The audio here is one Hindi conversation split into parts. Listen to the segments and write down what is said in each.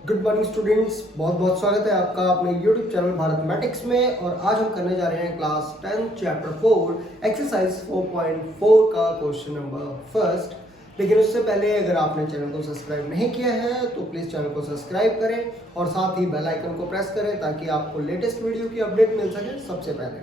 गुड मॉर्निंग स्टूडेंट्स, बहुत बहुत स्वागत है आपका अपने यूट्यूब चैनल भारत मैटिक्स में। और आज हम करने जा रहे हैं क्लास 10 चैप्टर 4 एक्सरसाइज 4.4 का क्वेश्चन नंबर फर्स्ट। लेकिन उससे पहले अगर आपने चैनल को सब्सक्राइब नहीं किया है तो प्लीज़ चैनल को सब्सक्राइब करें और साथ ही बेल आइकन को प्रेस करें ताकि आपको लेटेस्ट वीडियो की अपडेट मिल सके सबसे पहले।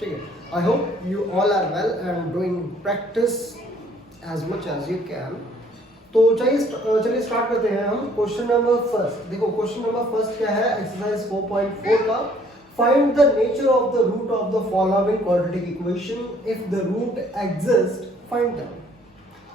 ठीक है, I hope you all are well and doing practice as much as you can. तो चलिए स्टार्ट करते हैं हम क्वेश्चन नंबर फर्स्ट। देखो क्वेश्चन नंबर फर्स्ट क्या है, एक्सरसाइज 4.4 का find the nature of the root of the following quadratic equation if the root exist find them.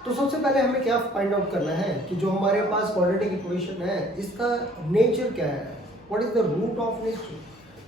तो सबसे पहले हमें क्या फाइंड आउट करना है कि जो हमारे पास क्वाड्रेटिक इक्वेशन है इसका नेचर क्या है। What is the root of nature,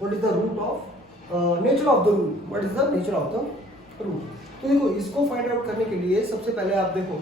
what is the root of nature of the root, what is the nature of the root. तो देखो इसको फाइंड आउट करने के लिए सबसे पहले आप देखो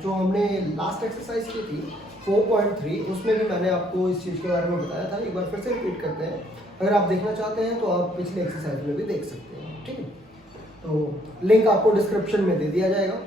जो हमने लास्ट एक्सरसाइज की थी 4.3 उसमें भी मैंने आपको इस चीज़ के बारे में बताया था। एक बार फिर से रिपीट करते हैं, अगर आप देखना चाहते हैं तो आप पिछले एक्सरसाइज में भी देख सकते हैं। ठीक है, तो लिंक आपको डिस्क्रिप्शन में दे दिया जाएगा।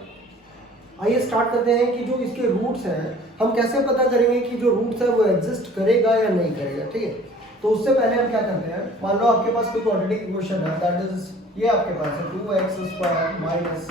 आइए स्टार्ट करते हैं कि जो इसके रूट्स हैं हम कैसे पता करेंगे कि जो रूट्स है वो एग्जिस्ट करेगा या नहीं करेगा। ठीक है, तो उससे पहले हम क्या करते हैं, मान लो आपके पास कोई क्वाड्रेटिक इक्वेशन है, दैट इज ये आपके पास है 2x² minus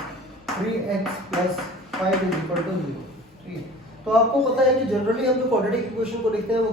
3x plus 5 is equal to 0। ठीक है, तो आपको पता है कि जनरली हम जो क्वाड्रेटिक इक्वेशन को लिखते हैं वो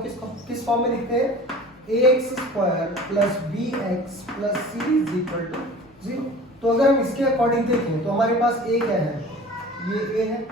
किस फॉर्म में लिखते हैं, ax² plus bx plus c is equal to 0। तो अगर हम इसके अकॉर्डिंग देखें तो हमारे पास a क्या है, ये a है,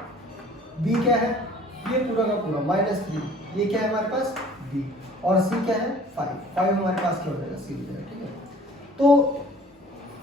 b क्या है, ये पूरा का पूरा -3, ये क्या है हमारे पास b, और c क्या है 5 हमारे पास क्या हो जाएगा c हो जाएगा। ठीक है, तो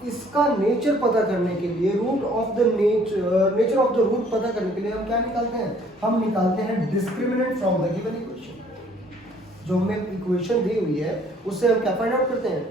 इसका नेचर पता करने के लिए root of the nature of the root पता करने के लिए हम क्या निकालते हैं, हम निकालते हैं discriminant from the given equation. जो हमें इक्वेशन दी हुई है उससे हम क्या फाइंड आउट करते हैं,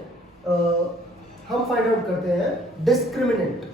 हम फाइंड आउट करते हैं डिस्क्रिमिनेंट,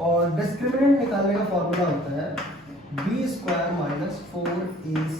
और डिस्क्रिमिनेंट निकालने का फॉर्मूला होता है b² माइनस 4ac।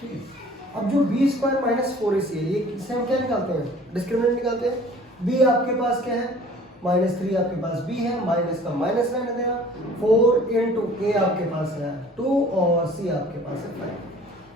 ठीक है, अब जो b² माइनस 4ac है ये इससे हम क्या निकालते हैं, डिस्क्रिमिनेंट निकालते हैं। b आपके पास क्या है, -3 आपके पास b है, माइनस का माइनस रहने देना, 4 इंटू a आपके पास है 2 और c आपके पास है 5।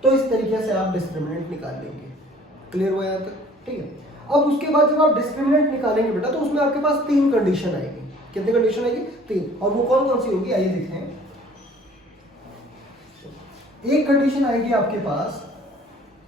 तो इस तरीके से आप डिस्क्रिमिनेंट निकाल लेंगे। क्लियर हुआ यहाँ तक? ठीक है, अब उसके बाद जब आप डिस्क्रिमिनेंट निकालेंगे बेटा तो उसमें आपके पास 3 कंडीशन आएगी। कितनी कंडीशन आएगी, 3, और वो कौन कौन सी होगी आइए देखते हैं। एक कंडीशन आएगी आपके पास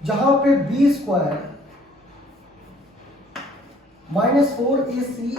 जहां पे b² माइनस 4ac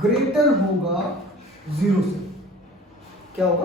ग्रेटर होगा 0 से। क्या होगा,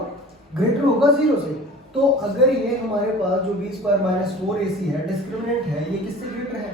ग्रेटर होगा 0 से। तो अगर ये हमारे पास जो b² माइनस 4ac है डिस्क्रिमिनेंट है, ये किससे ग्रेटर है,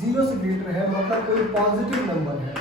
0 से ग्रेटर है, मतलब कोई पॉजिटिव नंबर है,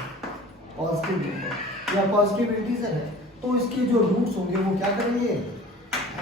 पॉजिटिव नंबर या पॉजिटिव इंटीजर है, तो इसके जो रूट्स होंगे वो क्या करेंगे,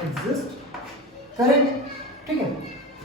एग्जिस्ट करेंगे। ठीक है,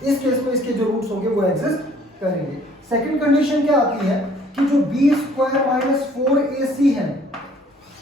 इस केस में इसके जो रूट्स होंगे वो एग्जिस्ट करेंगे। सेकंड कंडीशन क्या आती है कि जो b² माइनस 4ac है,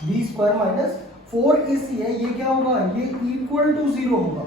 b² माइनस 4ac है, ये क्या होगा, ये इक्वल टू 0 होगा।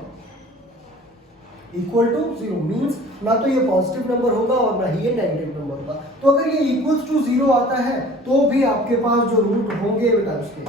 इक्वल टू 0 मींस ना तो ये पॉजिटिव नंबर होगा और ना ही ये नेगेटिव नंबर होगा। तो अगर ये इक्वल्स टू 0 आता है तो भी आपके पास जो रूट होंगे बेटा उसके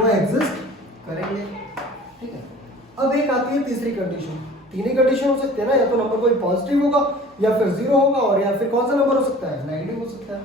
वो एग्जिस्ट करेंगे। ठीक है, अब एक आती है तीसरी कंडीशन। तीन ही कंडीशन हो सकते हैं ना, या तो नंबर कोई पॉजिटिव होगा या फिर 0 होगा, और या फिर कौन सा नंबर हो सकता है, नेगेटिव हो सकता है।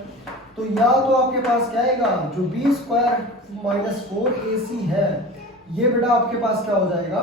तो या तो आपके पास क्या आएगा, जो b² माइनस 4ac है ये बेटा आपके पास क्या हो जाएगा,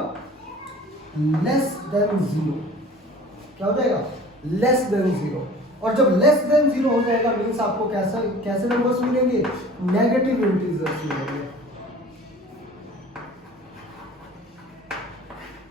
लेस देन 0। क्या हो जाएगा, लेस देन 0। और जब लेस देन 0 हो जाएगा मींस आपको कैसे नंबर्स मिलेंगे, नेगेटिव इंटीजर्स मिलेंगे।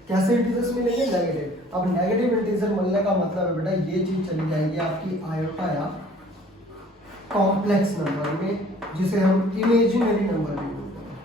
कैसे इंटीजर्स मिलेंगे, नेगेटिव। अब नेगेटिव इंटीजर मिलने का मतलब है बेटा ये चीज चली जाएगी आपकी आयोटा या कॉम्प्लेक्स नंबर में, जिसे हम इमेजिनरी नंबर भी बोलते हैं।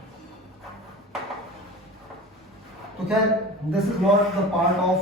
तो क्या this is not the part of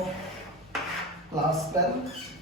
class 10।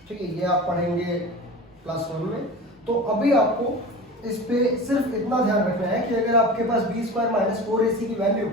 ठीक है, ये आप पढ़ेंगे क्लास 1 में। तो अभी आपको इस पे सिर्फ इतना ध्यान रखना है कि अगर आपके पास b² माइनस 4ac की वैल्यू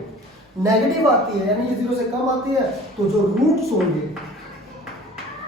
नेगेटिव आती है, यानी ये 0 से कम आती है, तो जो रूट्स होंगे,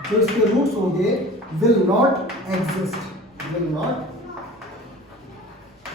जो इसके रूट्स होंगे will not exist, will not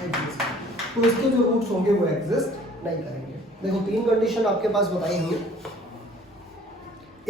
exist. तो इसके जो रूट्स होंगे वो एग्जिस्ट नहीं करेंगे। देखो 3 कंडीशन आपके पास बताई हुई।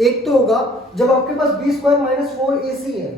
एक तो होगा जब आपके पास बी स्क्वायर माइनस 4ac है,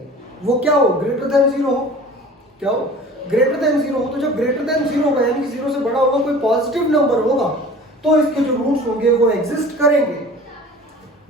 वो क्या हो, ग्रेटर देन 0 हो, क्या हो, ग्रेटर देन 0 हो। तो जब ग्रेटर देन 0 होगा यानी कि 0 से बड़ा होगा, कोई पॉजिटिव नंबर होगा, तो इसके जो रूट्स होंगे वो एग्जिस्ट करेंगे।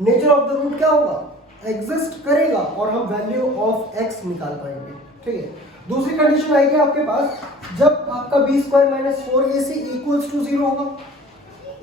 नेचर ऑफ द रूट क्या होगा, एग्जिस्ट करेगा, और हम वैल्यू ऑफ x निकाल पाएंगे। ठीक है, दूसरी कंडीशन आएगी आपके पास जब आपका b square minus 4ac equals to 0 होगा,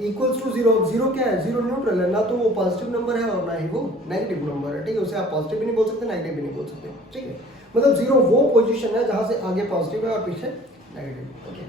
इक्वल्स टू 0। 0 क्या है, 0 न्यूट्रल है, ना तो वो पॉजिटिव नंबर है और ना ही वो नेगेटिव नंबर है। ठीक है, उसे आप पॉजिटिव भी नहीं बोल सकते, नेगेटिव भी नहीं बोल सकते। ठीक है, मतलब 0 वो पोजीशन है जहां से आगे पॉजिटिव है और पीछे नेगेटिव। ओके,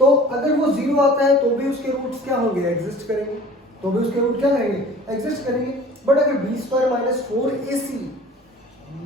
तो अगर वो 0 आता है तो भी उसके रूट्स क्या होंगे, एग्जिस्ट करेंगे, तो भी उसके रूट क्या करेंगे, एग्जिस्ट करेंगे। बट अगर b square minus 4ac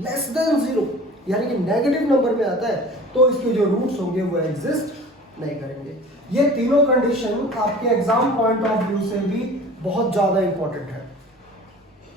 less than 0 यानी कि नेगेटिव नंबर में आता है, तो इसके जो रूट्स होंगे वो एग्जिस्ट नहीं करेंगे। ये तीनों कंडीशन आपके एग्जाम पॉइंट ऑफ व्यू से भी बहुत ज्यादा इंपॉर्टेंट है।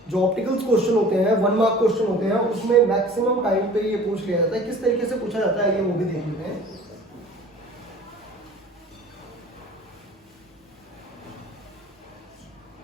जो ऑप्टिकल्स क्वेश्चन होते हैं, 1 मार्क क्वेश्चन होते हैं, उसमें मैक्सिमम टाइम पे ये पूछ लिया जाता है। किस तरीके से पूछा जाता है ये वो भी देख लेते हैं।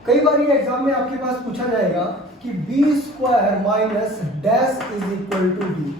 कई बार ये एग्जाम में आपके पास पूछा जाएगा कि B square minus dash is equal to d.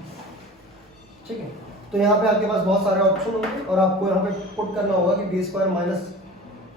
ठीक है, तो यहाँ पे आपके पास बहुत सारे ऑप्शन होंगे और आपको यहाँ पे पुट करना होगा कि बी स्क्वायर माइनस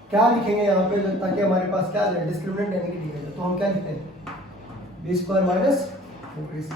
क्या लिखेंगे यहाँ पे, ताकि हमारे पास क्या है, डिस्क्रिमिनेंट यानी कि डी है। तो हम क्या लिखते हैं, बी स्क्वायर माइनस 4ac।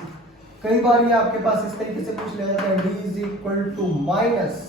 कई बार ये आपके पास इस तरीके से पूछ लिया जाता है, d is equal to minus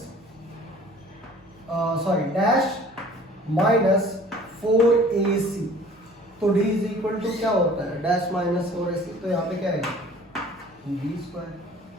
dash minus 4ac। तो d इज इक्वल टू क्या होता है, डैश माइनस 4ac। तो यहाँ पे क्या है, बी स्क्वायर।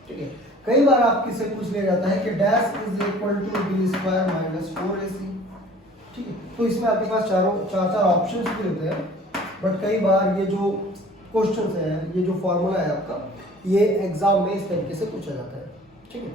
ठीक है, कई बार आपकी से पूछ लिया जाता है कि dash is equal to b square minus 4ac। ठीक है, तो इसमें आपके पास चार ऑप्शंस भी होते हैं। बट कई बार ये जो क्वेश्चंस है, ये जो फॉर्मूला है आपका, ये एग्जाम में इस तरीके से पूछा जाता है। ठीक है,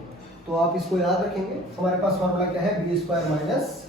तो आप इसको याद रखेंगे। हमारे पास फॉर्मूला क्या है, बी स्क्वायर माइनस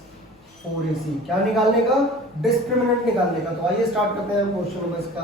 4ac। क्या निकालने का, डिस्क्रिमिनेंट निकालने का। तो आइए स्टार्ट करते हैं क्वेश्चन नंबर इसका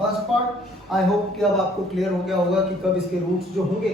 फर्स्ट पार्ट। आई होप कि अब आपको क्लियर हो गया होगा कि कब इसके रूट्स जो होंगे,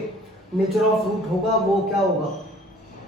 नेचर ऑफ रूट होगा वो क्या होगा,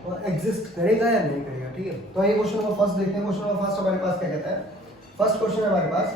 और एग्जिस्ट करेगा या नहीं करेगा। ठीक है, तो आइए क्वेश्चन नंबर फर्स्ट देखते हैं। क्वेश्चन नंबर फर्स्ट हमारे पास क्या कहता है, फर्स्ट क्वेश्चन है हमारे पास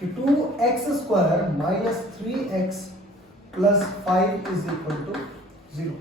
कि 2x square minus 3x plus 5 is equal to 0।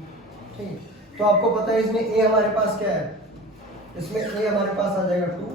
ठीक है, तो आपको पता है इसमें a हमारे पास क्या है, इसमें a हमारे पास आ जाएगा 2,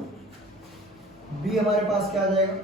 b हमारे पास क्या आ जाएगा,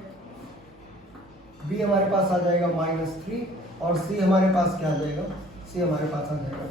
b हमारे पास आ जाएगा माइनस 3, और c हमारे पास क्या आ जाएगा, c हमारे पास आ जाएगा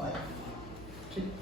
5। ठीक,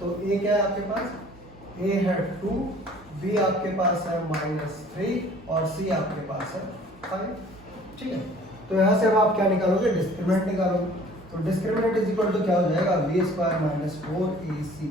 तो a क्या है आपके पास, a है 2, b आपके पास है माइनस 3 और c आपके पास है 5। ठीक है, तो यहाँ से अब आप क्या निकालोगे, डिस्क्रिमिनेंट निकालोगे। तो डिस्क्रिमिनेंट इज इक्वल टू क्या हो जाएगा, B square minus 4ac,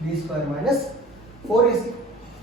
b square minus 4ac।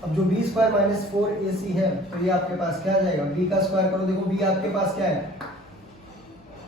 अब जो बी स्क्वायर माइनस 4ac है, तो ये आपके पास क्या आ जाएगा, b का स्क्वायर करो। देखो b आपके पास क्या है,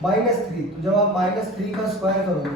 माइनस 3। तो जब आप माइनस 3 का स्क्वायर करोगे,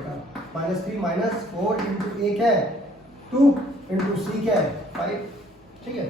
माइनस 3 माइनस 4 इंटू a क्या है 2 इंटू c क्या है 5। ठीक है,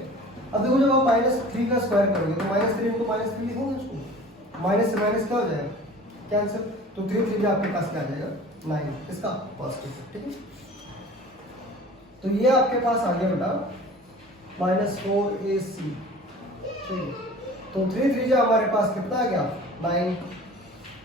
अब देखो जब आप माइनस 3 का स्क्वायर करोगे तो माइनस 3 इंटू माइनस 3 लिखोगे उसको, माइनस से माइनस क्या हो जाएगा, कैंसिल। तो 3 3 आपके पास क्या आ जाएगा 9, इसका पॉजिटिव। ठीक है, तो ये आपके पास आ गया बेटा माइनस 4ac। ठीक है, तो 3 3 हमारे पास कितना आ गया 9,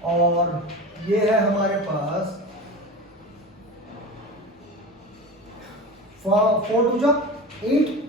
और ये है हमारे पास 4 2 जा 8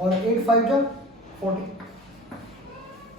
और 8 5 जा 40।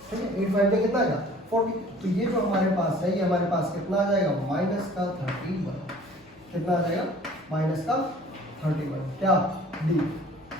ठीक है, 8 5 जा कितना आ गया 40। तो ये जो हमारे पास है, ये हमारे पास कितना आ जाएगा, माइनस का 31। कितना आ जाएगा, माइनस का 31। क्या d,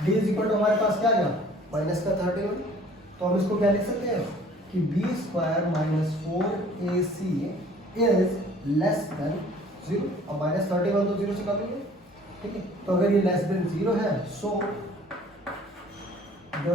d is equal to हमारे पास क्या आ गया, माइनस का 31। तो हम इसको क्या लिख सकते हैं कि B square minus 4ac is less than 0। अब माइनस 31 तो 0 से कम ही है। ठीक है, तो अगर ये लेस देन 0 है, so the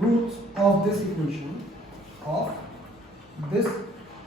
roots of this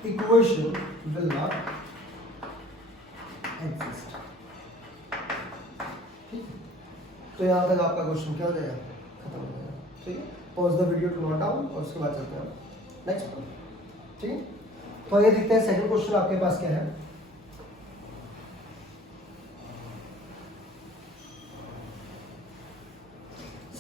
equation will not exist. ठीक है, तो यहाँ तक आपका क्वेश्चन क्या हो जाएगा, खत्म हो जाएगा। ठीक है, pause the video to note down और उसके बाद चलते हैं नेक्स्ट। ठीक है, तो ये देखते हैं सेकंड क्वेश्चन आपके पास क्या है।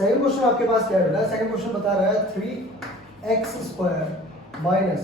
सेकंड क्वेश्चन आपके पास क्या है? सेकंड क्वेश्चन बता रहा है 3x² minus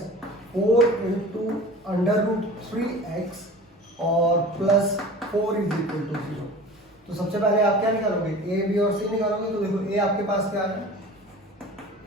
4 into under root 3x और प्लस 4 इज इक्वल टू 0। तो सबसे पहले आप क्या निकालोगे? ए बी और सी निकालोगे। तो देखो ए आपके पास क्या है?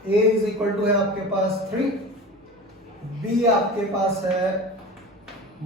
ए इज इक्वल टू है आपके पास 3, बी आपके पास है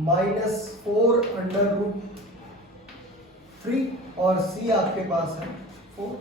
-4 अंडर रूट 3 और सी आपके पास है 4।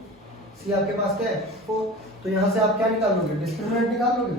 सी आपके पास क्या है? 4। तो यहां से आप क्या निकालोगे? डिस्क्रिमिनेंट निकालोगे।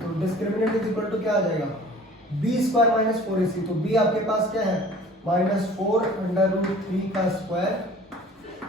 तो डिस्क्रिमिनेंट इज इक्वल टू क्या आ जाएगा? b² minus 4ac। तो b आपके पास क्या है? -4 अंडर रूट 3 का स्क्वायर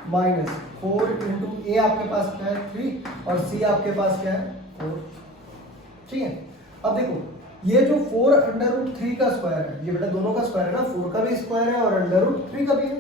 माइनस 4 इंटू ए आपके पास क्या है? 3 और सी आपके पास क्या है? 4। ठीक है। अब देखो ये जो 4 अंडर रूट 3 का स्क्वायर है, ये बेटा दोनों का स्क्वायर है ना, 4 का भी स्क्वायर है और अंडर रूट 3 का भी है।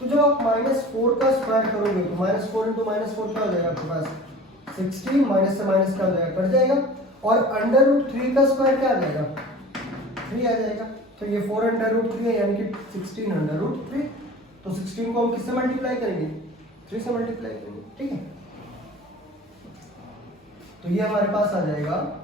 तो जब आप -4 का स्क्वायर करोगे तो -4 इंटू -4 क्या हो जाएगा आपके पास? 16। माइनस से माइनस क्या हो जाएगा? कट जाएगा। और अंडर रूट 3 का स्क्वायर क्या आ जाएगा? 3 आ जाएगा। तो ये 4 अंडर रूट 3 है, यानी कि 16 अंडर रूट 3। तो 16 को हम किससे मल्टीप्लाई करेंगे? 3 से मल्टीप्लाई करेंगे। ठीक है। तो ये हमारे पास आ जाएगा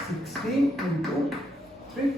16 इंटू 3।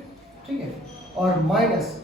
ठीक है। और माइनस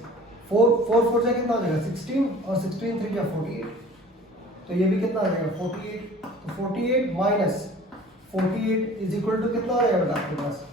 4 से कितना हो जाएगा? 16 और 16 3 या 48। तो ये भी कितना आ जाएगा? 48। तो 48 माइनस 48 इज इक्वल टू कितना आ जाएगा आपके पास?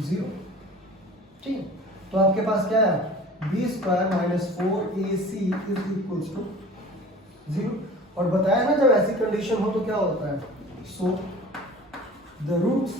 0। ठीक है। तो आपके पास क्या है? b² minus 4ac is equals to 0। और बताया ना जब ऐसी कंडीशन हो तो क्या होता है? So the roots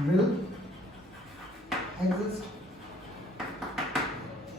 will exist.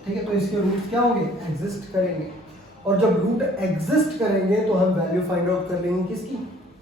ठीक है। तो इसके रूट्स क्या होंगे? एग्जिस्ट करेंगे। और जब रूट एग्जिस्ट करेंगे तो हम वैल्यू फाइंड आउट कर लेंगे किसकी?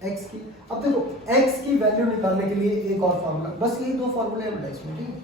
x की। अब देखो x की वैल्यू निकालने के लिए एक और फार्मूला, बस यही 2 फार्मूले हैं बेटा इसमें। ठीक है।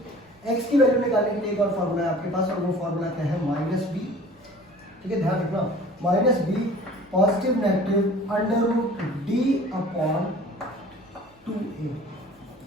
x की वैल्यू निकालने के लिए एक और फार्मूला है आपके पास, और वो फार्मूला क्या है? -b। ठीक है, ध्यान रखना। -b positive negative under root d upon 2a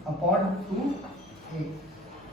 upon 2a।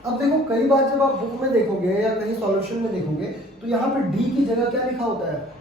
अब देखो कई बार जब आप बुक में देखोगे या कहीं सॉल्यूशन में देखोगे तो यहाँ पे d की जगह क्या लिखा होता है?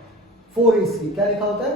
4ac। क्या लिखा होता है?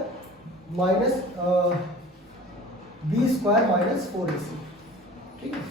b² minus 4ac। ठीक है,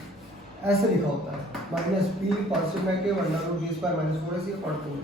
ऐसे लिखा होता है। -b positive negative under root d² minus 4ac upon 2a।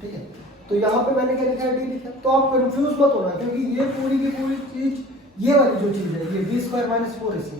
ठीक है। तो यहाँ पे मैंने क्या लिखा है? d लिखा। तो आप कंफ्यूज मत होना, क्योंकि ये पूरी की पूरी चीज, ये वाली जो चीज है, ये b² माइनस 4ac,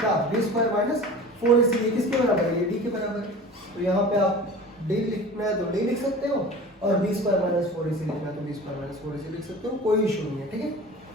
क्या b² माइनस 4ac, ये किसके बराबर है? ये d के बराबर है। तो यहाँ पे आप d लिखना है तो d लिख सकते हो, और b² माइनस 4ac लिखना है तो b² माइनस 4ac लिख सकते हो, कोई इशू नहीं है। ठीक है।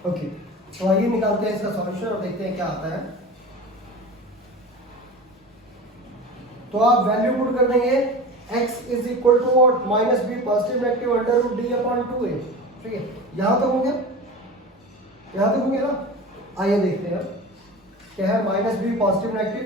ओके, तो आइए निकालते हैं इसका सॉल्यूशन और देखते हैं क्या आता है। तो आप वैल्यू पुट कर देंगे x is equal to what? -b positive negative under root d upon 2a। ठीक है, यहां तक हो गया? यहां तक हो गया ना? आइए देखते हैं क्या है। -b पॉजिटिव नेगेटिव,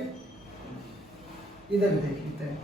इधर देख लेते हैं।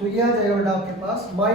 तो ये आ जाएगा बेटा आपके पास -b,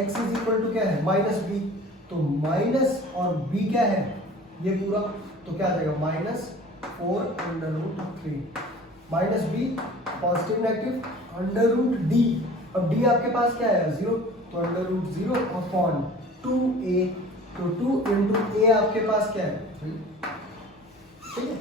x is equal to क्या है? -b। तो माइनस और b क्या है? ये पूरा। तो क्या आ जाएगा? -4 under root 3 -b positive negative under root d। अब d आपके पास क्या है? 0। तो अंडर रूट 0 अपॉन 2a। तो 2 इंटू a आपके पास क्या है? 3। ठीक है।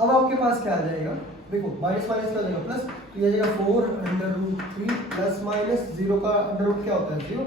अब आपके पास क्या आ जाएगा? देखो माइनस माइनस क्या हो जाएगा? प्लस। तो ये आ जाएगा 4 अंडर रूट 3 प्लस माइनस 0 का अंडर रूट क्या होता है? 0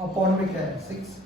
अपॉन में क्या है? 6।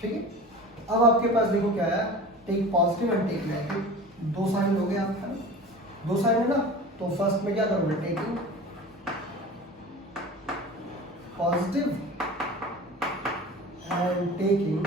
ठीक है। अब आपके पास देखो क्या है? Take positive and take negative, 2 sign हो गए आपका ना, 2 साइन है ना। तो फर्स्ट में क्या करोगे? Taking positive and taking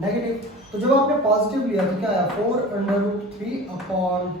negative. तो जब आपने पॉजिटिव लिया तो क्या आया? 4 अंडर रूट 3 अपॉन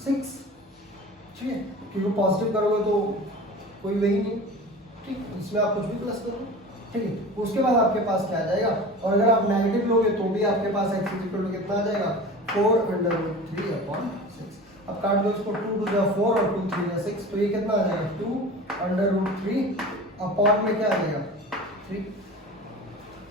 6। ठीक है, क्योंकि पॉजिटिव करोगे तो कोई वही नहीं। ठीक, इसमें आप कुछ भी प्लस करो। ठीक है। उसके बाद आपके पास क्या आ जाएगा? और अगर आप नेगेटिव लोगे तो भी आपके पास x इक्वल टू कितना आ जाएगा? 4 अंडर रूट 3 अपॉन 6। अब काट दो इसको, 2 टू जा 4 और 2 3 जा 6। तो ये कितना आ जाएगा? 2 अंडर रूट 3 अपॉन में क्या आ जाएगा? 3।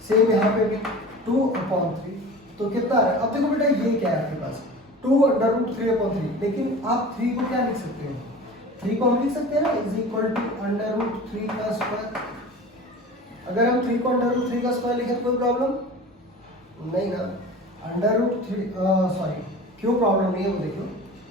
सेम यहाँ पे भी 2 अपॉन 3। तो कितना आ रहा है? अब देखो बेटा ये क्या है आपके पास? 2 अंडर रूट 3 अपॉन 3। लेकिन आप 3 को क्या लिख सकते हो? 3 को हम लिख सकते हैं ना, is equal to under root 3 का स्क्वायर। अगर हम 3 को अंडर रूट 3 का स्क्वायर लिखें तो कोई प्रॉब्लम नहीं ना। अंडर रूट 3 सॉरी क्यों प्रॉब्लम नहीं है वो देखो,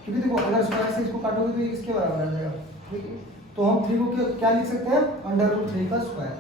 क्योंकि देखो अगर स्क्वायर से इसको काटोगे तो ये किसके बराबर आ जाएगा, ठीक है। तो हम 3 को क्या लिख सकते हैं, अंडर रूट 3 का स्क्वायर।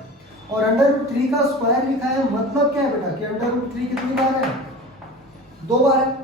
और अंडर रूट 3 का स्क्वायर लिखा है मतलब क्या है बेटा, कि अंडर रूट 3 कितनी बार है, 2 बार है।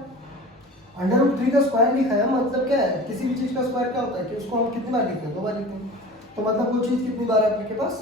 अंडर रूट 3 का स्क्वायर लिखा है मतलब क्या है, किसी भी चीज का स्क्वायर क्या होता है कि उसको हम कितनी बार लिखते हैं, 2 बार लिखते हैं। तो मतलब वो चीज कितनी बार है आपके पास,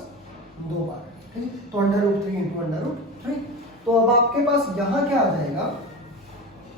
2 बार, ठीक है। तो under root 3 into under root 3। तो अब आपके पास यहाँ क्या आ जाएगा,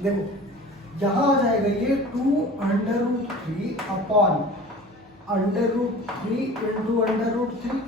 देखो यहाँ आ जाएगा ये 2 under root 3 upon under root 3 into under root 3।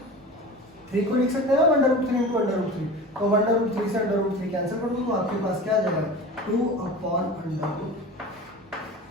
3 को लिख सकते हैं ना under root 3 into under root 3। तो अंडर रूट 3 से अंडर रूट 3 कैंसिल कर दो तो आपके पास क्या आ जाएगा, 2 अपॉन अंडर रूट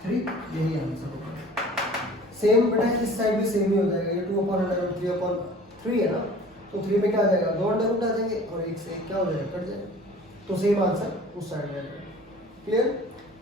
3। यही आंसर होगा। सेम बेटा इस साइड भी सेम ही हो जाएगा, ये 2 अपॉन अंडर रूट 3 अपॉन 3 है ना, तो 3 में क्या आ जाएगा, 2 अंडर रूट आ जाएंगे और 1 से 1 क्या हो जाएगा, कट जाएगा। तो सेम आंसर उस साइड में आ जाएगा। Clear,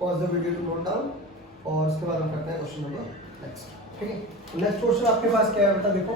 pause the video to note down और उसके बाद हम करते हैं क्वेश्चन नंबर नेक्स्ट, ठीक है। नेक्स्ट क्वेश्चन आपके पास क्या है बेटा, देखो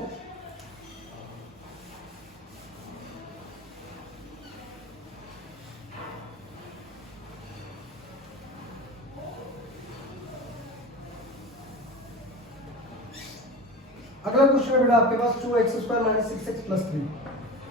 अगला क्वेश्चन है बेटा आपके पास 2x square minus 6x plus 3।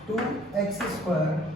2x square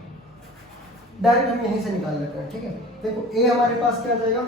direct हम यहीं से निकाल लेते हैं, ठीक है। देखो a हमारे पास क्या आ जाएगा,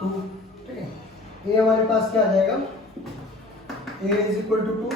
2, ठीक है। a हमारे पास क्या आ जाएगा, a is equal to 2,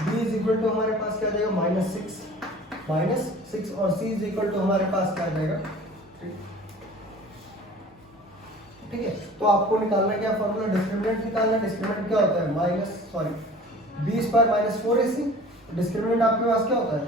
b is equal to हमारे पास क्या आ जाएगा माइनस 6 और c इज इक्वल टू हमारे पास क्या आ जाएगा 3, ठीक है। तो आपको निकालना क्या फॉर्मूला, डिस्क्रिमिनेंट निकालना। डिस्क्रिमिनेंट क्या होता है, B square minus 4ac। Discriminant आपके पास क्या होता है,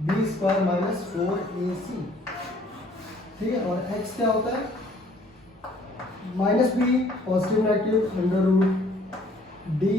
बी स्क्वायर माइनस 4ac, ठीक है। और x क्या होता है, minus B positive negative under root D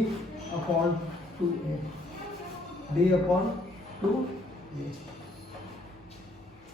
upon 2a,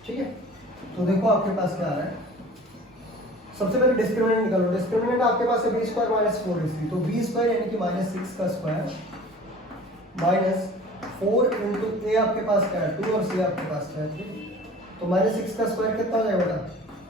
ठीक है। तो देखो आपके पास क्या आ रहा है, सबसे पहले डिस्क्रिमिनेंट निकालो। डिस्क्रिमिनेंट आपके पास है बी स्क्वायर माइनस 4ac, तो बी स्क्वायर यानी कि माइनस 6 का स्क्वायर माइनस 4 इंटू ए आपके पास क्या है 2 और सी आपके पास क्या है 3। तो माइनस 6 का स्क्वायर कितना हो जाएगा बेटा,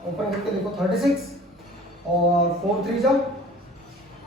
ओपन करके लिखो 36 और 4 3 जा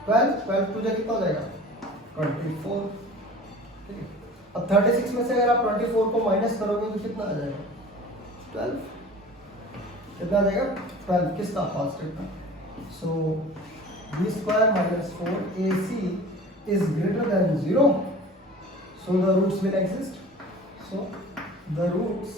12 2 जा कितना हो जाएगा 24, ठीक है। अब 36 में से अगर आप 24 को माइनस करोगे तो कितना आ जाएगा 12, कितना आ जाएगा 12, किसका पॉजिटिव का। So B square minus 4ac is greater than 0, so the roots will exist, so the roots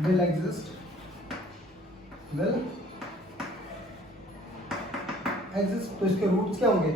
will exist, तो इसके रूट्स क्या होंगे,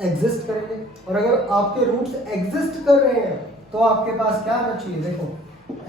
एग्जिस्ट करेंगे। और अगर आपके रूट्स एग्जिस्ट कर रहे हैं तो आपके पास क्या आना चाहिए, देखो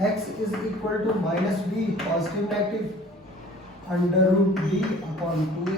x is equal to minus B positive negative under root b upon 2a,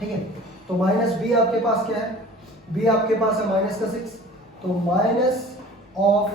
ठीक है। तो माइनस b आपके पास क्या है, b आपके पास है माइनस का 6, तो minus of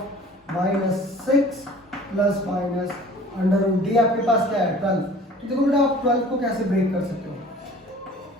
minus 6 plus minus under root d आपके पास क्या है 12। तो देखो बेटा आप 12 को कैसे ब्रेक कर सकते हो,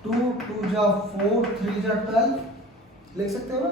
2 2 जा 4 3 जा 12 लिख सकते हो ना।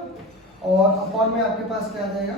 और अपॉन में आपके पास क्या आ जाएगा,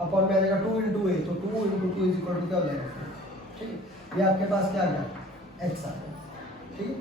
अपॉन में आ जाएगा 2 इंटू ए, तो 2 इंटू 2 इज इक्वल टू क्या हो जाएगा, ठीक है। ये आपके पास क्या आ गया x आ गया, ठीक है।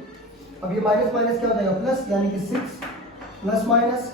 अब ये माइनस माइनस क्या हो जाएगा प्लस, यानी कि 6 प्लस माइनस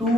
2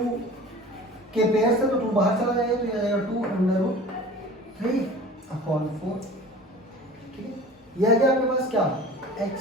के पेयर से तो 2 बाहर चला जाएगा तो ये आ जाएगा 2 अंडर रूट 3 अपॉन 4, ठीक है। ये आ गया आपके पास क्या x।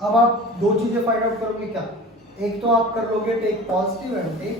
अब आप दो चीजें फाइंड आउट करोगे क्या, एक तो आप कर लोगे take positive and take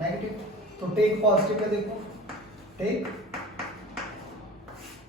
negative. तो टेक पॉजिटिव में देखो, टेक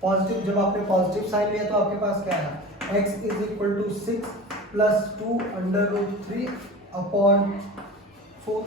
पॉजिटिव, जब आपने पॉजिटिव साइन लिया तो आपके पास क्या है x is equal to 6 plus 2 under root 3 upon 4।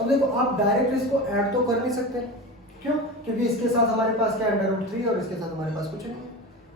अब देखो आप डायरेक्ट इसको ऐड तो कर नहीं सकते, क्यों, क्योंकि इसके साथ हमारे पास क्या अंडर रूट 3 और इसके साथ हमारे पास कुछ नहीं है।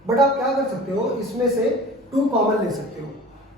बट आप क्या कर सकते हो, इसमें से 2 कॉमन ले सकते हो।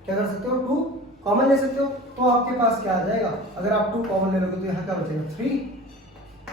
क्या कर सकते हो, 2 कॉमन ले सकते हो। तो आपके पास क्या आ जाएगा, अगर आप 2 कॉमन ले लोगे तो यहाँ क्या बचेगा 3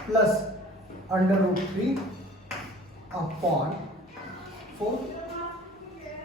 प्लस अंडर रूट 3 अपॉन 4,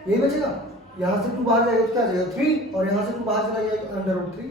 यही बचेगा। यहाँ से 2 बाहर जाएगा तो क्या जाएगा 3, और यहाँ से 2 बाहर चला जाएगा √3,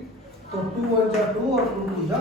तो 2 1 जा 2 और 2 2 जा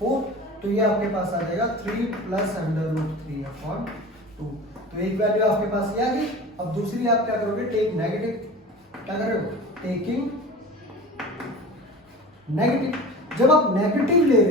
4, तो ये आपके पास आ जाएगा 3 प्लस √3/2। तो एक वैल्यू आपके पास ये आ गई। अब दूसरी आप क्या करोगे, टेक नेगेटिव, क्या कर रहे हो, टेकिंग नेगेटिव। जब आप नेगेटिव ले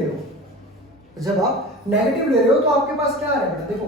रहे हो तो आपके पास क्या आ रहेगा, देखो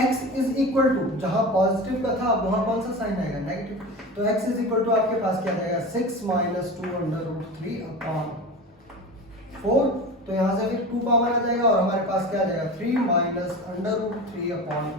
x इज इक्वल टू, जहां पॉजिटिव का था वहां कौन सा साइन आएगा, नेगेटिव, तो x इज इक्वल टू आपके पास क्या जाएगा 6 - 2√3/4, तो यहां से फिर 2 कॉमन आ जाएगा और हमारे पास क्या आ जाएगा 3 - √3/4,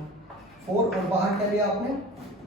और बाहर क्या लिया आपने,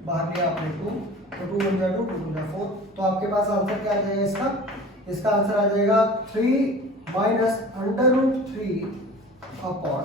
बाहर लिया आपने 2, तो 2 1 जा 2, 2 2 जा 4, तो आपके पास आंसर क्या आ जाएगा इसका आंसर आ जाएगा 3 - √3/2।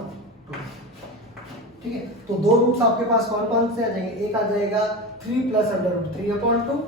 ठीक है, तो दो रूट्स आपके पास कौन कौन से आ जाएंगे, एक आ जाएगा 3 + √3/2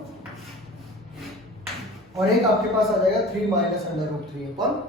और एक आपके पास आ जाएगा 3 - √3/2।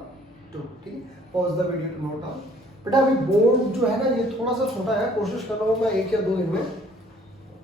ठीक है, pause the video to note down. बेटा अभी बोर्ड जो है ना ये थोड़ा सा छोटा है, कोशिश कर रहा हूँ मैं 1 या 2 दिन में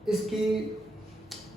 इसकी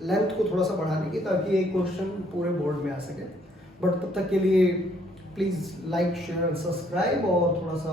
लेंथ को थोड़ा सा बढ़ाने की, ताकि एक क्वेश्चन पूरे बोर्ड में आ सके। बट तब तक के लिए please like share and subscribe, और थोड़ा सा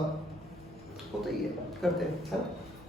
होता ही है, करते हैं, है ना।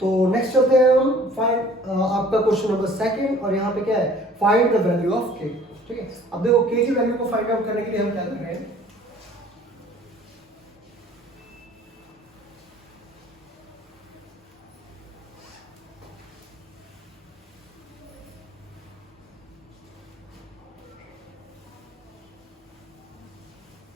तो नेक्स्ट चलते हैं हम, फाइंड आपका क्वेश्चन नंबर 2, और यहाँ पे क्या है, find the value of k। ठीक है, अब देखो k की वैल्यू को फाइंड आउट करने के लिए हम क्या कर रहे हैं,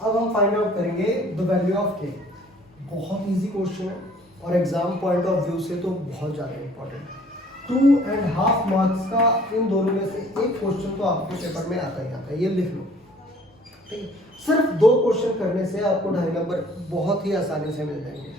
अब हम फाइंड आउट करेंगे द वैल्यू ऑफ k। बहुत इजी क्वेश्चन है और एग्जाम पॉइंट ऑफ व्यू से तो बहुत ज़्यादा इंपॉर्टेंट। 2.5 मार्क्स का इन दोनों में से एक क्वेश्चन तो आपको पेपर में आता ही आता है, ये लिख लो। ठीक है, सिर्फ 2 क्वेश्चन करने से आपको 2.5 नंबर बहुत ही आसानी से मिल जाएंगे,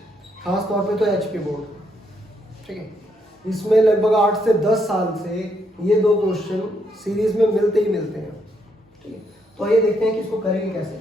खास तौर पे तो एचपी बोर्ड। ठीक है, इसमें लगभग 8 से 10 साल से ये 2 क्वेश्चन सीरीज में मिलते ही मिलते हैं। ठीक है, तो ये देखते हैं कि इसको करेंगे कैसे।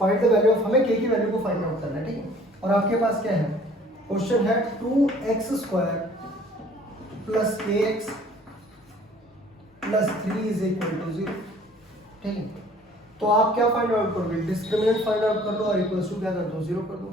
फाइंड द वैल्यू ऑफ, हमें k की वैल्यू को फाइंड आउट करना है। ठीक है, और आपके पास क्या है, क्वेश्चन है 2x² + kx + 3 = 0। ठीक है, तो आप क्या फाइंड आउट करोगे, डिस्क्रिमिनेंट फाइंड आउट कर लो और इक्वल्स टू क्या कर दो, 0 कर दो।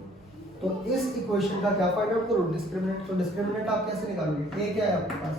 तो इस इक्वेशन का क्या फाइंड आउट करो, डिस्क्रिमिनेंट। तो डिस्क्रिमिनेंट आप कैसे निकालोगे, a क्या है आपके पास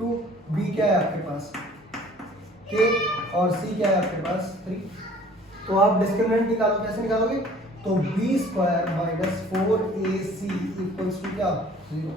2, b क्या है आपके पास k, और c क्या है आपके पास 3। तो आप डिस्क्रिमिनेंट निकालो, कैसे निकालोगे, तो b² - 4ac इक्वल्स टू क्या 0,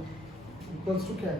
इक्वल्स टू क्या है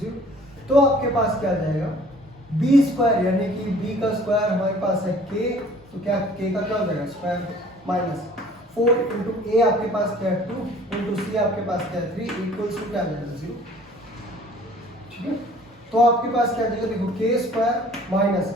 0। तो आपके पास क्या आ जाएगा, b² यानी कि b का स्क्वायर हमारे पास है k, तो क्या k का क्या हो जाएगा स्क्वायर, माइनस 4 इंटू a आपके पास क्या है 2 इंटू c आपके पास क्या है 3 इक्वल्स टू क्या आ जाएगा 0। ठीक है, तो आपके पास क्या आ जाएगा, देखो k² माइनस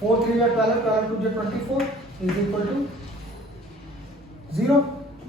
4 3 या 12, 12 2 24 इज इक्वल टू 0।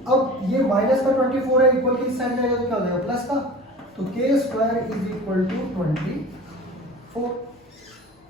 अब ये माइनस का 24 है, इक्वल किस साइड जाएगा, तो क्या हो जाएगा प्लस का, तो k² इज इक्वल टू 24।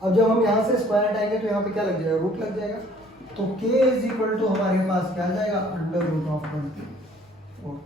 अब जब हम यहाँ से स्क्वायर हटाएंगे तो यहाँ पे क्या लग जाएगा, रूट लग जाएगा, तो k इज इक्वल टू हमारे पास क्या आ जाएगा √24।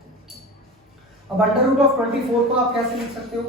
अब √24 को आप कैसे लिख सकते हो,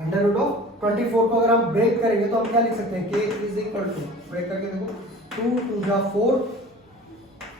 √24 को अगर हम ब्रेक करेंगे तो हम क्या लिख सकते हैं, k is equal to, break करके देखो 2 2 जा 4,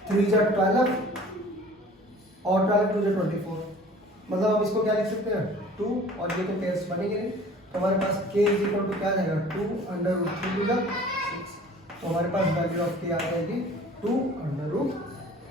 3 जा 12 और 12 2 जा 24, मतलब हम इसको क्या लिख सकते हैं 2, और ये तो केस बनेंगे नहीं, तो हमारे पास k इज इक्वल टू क्या आ जाएगा 2 √3 जा 6, तो हमारे पास वैल्यू ऑफ k आ जाएगी 2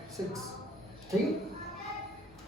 √6। ठीक,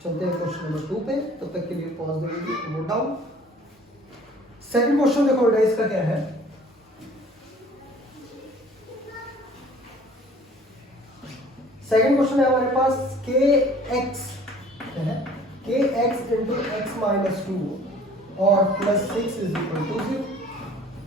चलते हैं क्वेश्चन नंबर 2 पे, तब तक के लिए पॉज दे लीजिए, नोट डाउन। सेकंड क्वेश्चन देखो बेटा, इसका क्या है, सेकंड क्वेश्चन है हमारे पास kx है, kx इंटू x - 2 और +6 इज इक्वल टू 0।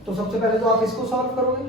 तो सबसे पहले तो आप इसको सॉल्व करोगे,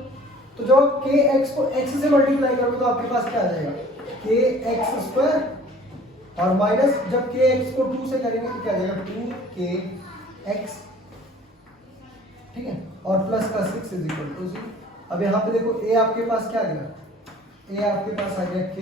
तो जब आप kx को x से मल्टीप्लाई करोगे तो आपके पास क्या आ जाएगा kx² और माइनस जब kx को 2 से करेंगे तो क्या आ जाएगा 2kx। ठीक है, और प्लस का 6 इज इक्वल टू 0। अब यहाँ पे देखो a आपके पास क्या आ गया, a आपके पास आ गया k,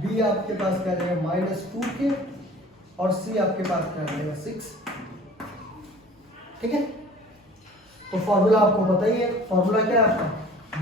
b आपके पास क्या आ जाएगा -2k, और c आपके पास क्या आ जाएगा 6। ठीक है, तो फॉर्मूला आपको पता ही है, फॉर्मूला क्या है आपका,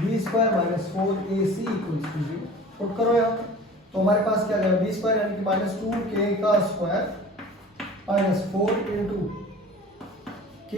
b square minus 4ac equals to 0। Put करो यहाँ पे, तो हमारे पास क्या जाएगा, बी स्क्वायर यानी कि माइनस 2k का square minus 4 into k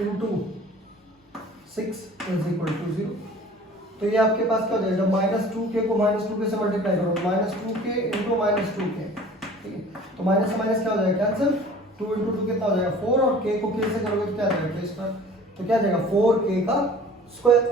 into 6 is equal to 0। तो ये आपके पास क्या हो जाएगा, जब माइनस 2k को माइनस 2k से मल्टीप्लाई करो, minus 2k into minus 2k, ठीक है। तो माइनस से माइनस क्या हो जाएगा, कैंसिल, 2 इंटू 2 कितना हो जाएगा 4, और k को k से करोगे तो क्या आ जाएगा k स्क्वायर, तो क्या आ जाएगा 4k का स्क्वायर,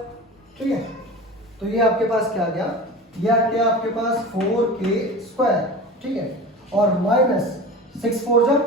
ठीक है। तो ये आपके पास क्या आ गया, ये आ गया आपके पास 4k स्क्वायर, ठीक है, और माइनस 6 4 जब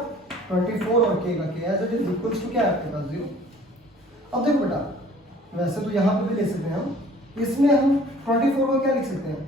24 और k का k as it is equals to क्या है आपके पास 0। अब देखो बेटा, वैसे तो यहाँ पे भी ले सकते हैं हम, इसमें हम 24 को क्या लिख सकते हैं,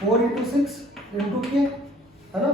4 इंटू 6 इंटू k, है ना।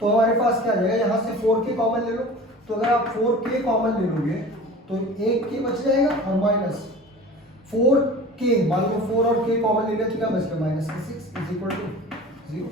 तो हमारे पास क्या आ जाएगा, यहाँ से 4k कॉमन ले लो, तो अगर आप 4k कॉमन ले लोगे तो एक k बच जाएगा, और माइनस 4k, मान लो 4 और k कॉमन ले लिया तो क्या बच गया, माइनस 6 इज इक्वल टू 0।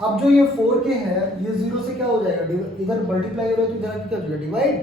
अब जो ये 4k है ये 0 से क्या हो जाएगा, इधर मल्टीप्लाई हो रहा है तो इधर क्या हो जाएगा, डिवाइड।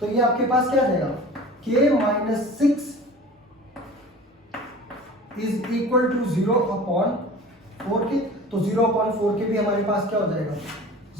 तो ये आपके पास क्या आ जाएगा, k minus 6 is equal to 0 upon 4k। तो 0 अपॉन 4k भी हमारे पास क्या हो जाएगा,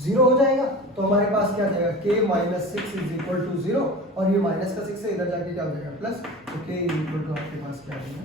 0 हो जाएगा। तो हमारे पास क्या आ जाएगा, k minus 6 is equal to 0, और ये माइनस का 6 है, इधर जाके क्या हो जाएगा प्लस, तो k इज इक्वल टू आपके पास क्या आ जाएगा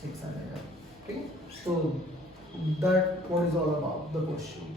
6 आ जाएगा, ठीक है। तो that what is all about the question,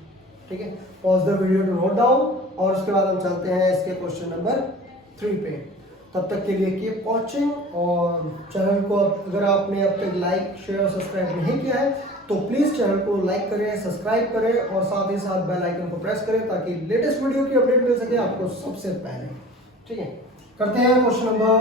ठीक है। Pause the video to note down, और उसके बाद हम चलते हैं इसके क्वेश्चन नंबर 3 पे। तब तक के लिए कीप वॉचिंग, और चैनल को अगर आपने अब तक लाइक शेयर और सब्सक्राइब नहीं किया है तो प्लीज चैनल को लाइक करें, सब्सक्राइब करें, और साथ ही साथ बेल आइकन को प्रेस करें ताकि लेटेस्ट वीडियो की अपडेट मिल सके आपको सबसे पहले, ठीक है। करते हैं क्वेश्चन नंबर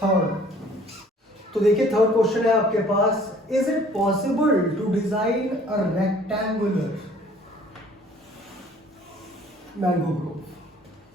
3। तो देखिए थर्ड क्वेश्चन है आपके पास, is it possible to design a rectangular mango grove,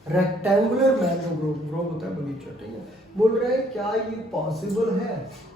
rectangular mango grove होता है बगीचा, ठीक है। बोल रहे हैं क्या ये पॉसिबल है,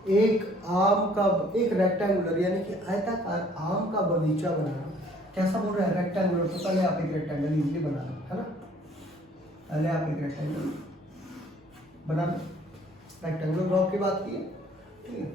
एक आम का, एक रेक्टेंगुलर यानी कि आयताकार आम का बगीचा बनाना। कैसा बोल रहा है, रेक्टेंगुलर, तो पहले आप एक रेक्टेंगल इजीली बना लो, है ना। पहले आप एक रेक्टेंगल बना लो, रेक्टेंगुलर ग्रोव की बात की है, ठीक है।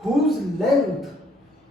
whose length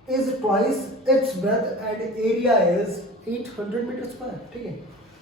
is twice its breadth and area is 800 metre square, ठीक है।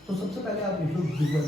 तो सबसे पहले आप लिख लो गूगल,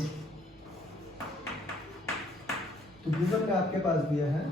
तो गूगल पे आपके पास दिया है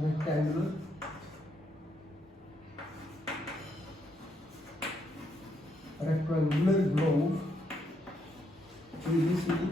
रेक्टेंगुलर ग्रोव ABCD,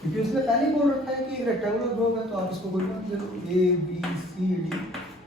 क्योंकि उसने पहले ही बोल रखा है कि एक रेक्टेंगुलर ग्रोव है, तो आप इसको बोल रहे हो ABCD,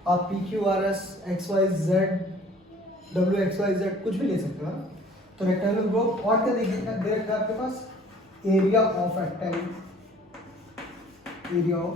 आप PQRS XYZ WXYZ कुछ भी ले सकते हो, तो रेक्टेंगुलर ग्रोव। और क्या दे रखा है आपके पास, area of rectangle, area of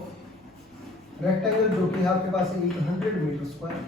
rectangle जो कि आपके पास 800 मीटर स्क्वायर,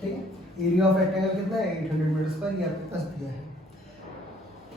ठीक है। एरिया ऑफ रेक्टेंगल कितना है, 800 मीटर स्क्वायर, ये आपके पास दिया है।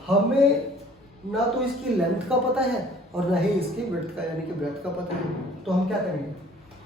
हमें ना तो इसकी लेंथ का पता है और ना ही इसकी विड्थ का यानी कि ब्रेथ का पता है, तो हम क्या करेंगे,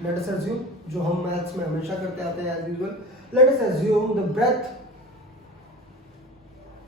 लेट अस अज्यूम, जो हम मैथ्स में हमेशा करते आते हैं as usual, let us assume the breadth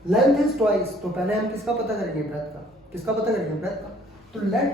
length is twice. तो पहले हम किसका पता करेंगे, ब्रेथ का, किसका पता करेंगे, ब्रेथ का। तो let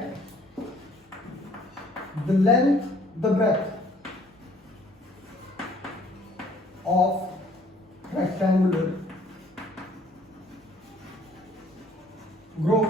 the length the breadth of rectangular grove,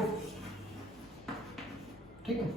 ठीक है।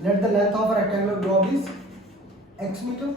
Let the length of rectangular grove is x metre.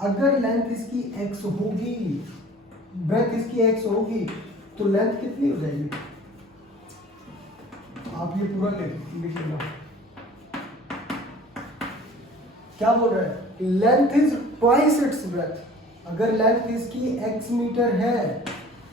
अगर लेंथ इसकी x होगी, ब्रेथ इसकी x होगी, तो लेंथ कितनी हो जाएगी, आप ये पूरा लिख लेना। क्या बोल रहा है, length is twice its breath. अगर लेंथ इसकी x मीटर है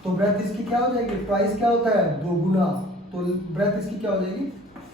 तो ब्रेथ इसकी क्या हो जाएगी, ट्वाइस क्या होता है, 2 गुना, तो ब्रेथ इसकी क्या हो जाएगी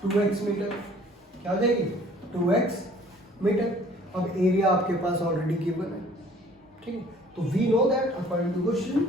2x मीटर, क्या हो जाएगी 2x मीटर। अब एरिया आपके पास ऑलरेडी गिवन है, ठीक है। तो we know that according to question,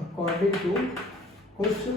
according to question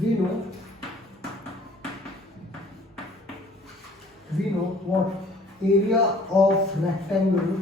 we know what area of rectangle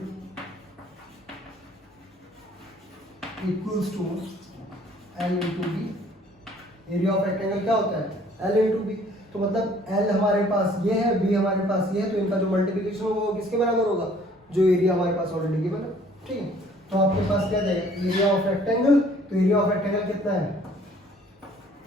equals to L into B। Area of rectangle क्या होता है, L इंटू बी। तो मतलब L हमारे पास ये है, B हमारे पास ये है, तो इनका जो मल्टीप्लिकेशन होगा वो किसके बराबर होगा, जो एरिया हमारे पास ऑलरेडी गिवन है। ठीक है, तो आपके पास क्या जाएगा, एरिया ऑफ रेक्टेंगल। तो एरिया ऑफ रेक्टेंगल कितना है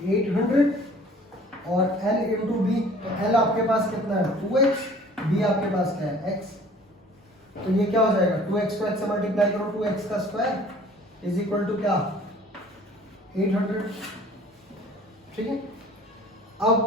800 और L इंटू बी। तो L आपके पास कितना है 2x, B आपके पास क्या है x। तो ये क्या हो जाएगा 2x को x से मल्टीप्लाई करो, 2x का स्क्वायर इज इक्वल टू क्या 800। ठीक है, अब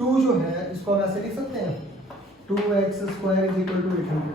2 जो है इसको हम ऐसे लिख सकते हैं 2x square is equal to 800,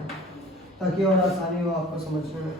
ताकि और आसानी हो आपको समझने में,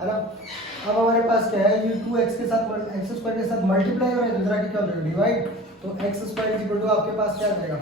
है ना। अब हमारे पास क्या है, ये 2x के साथ x स्क्वायर के साथ मल्टीप्लाई हो रहा है, दूसरा क्या हो जाएगा डिवाइड। तो x square is equal to आपके पास क्या आ जाएगा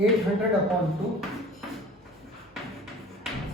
800 अपॉन 2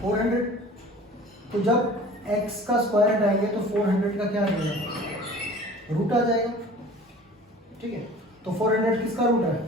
400। तो जब x का स्क्वायर हटाएंगे तो 400 का क्या आ जाएगा रूट आ जाएगा। ठीक है, तो 400 किसका रूट है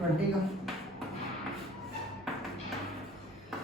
20 का,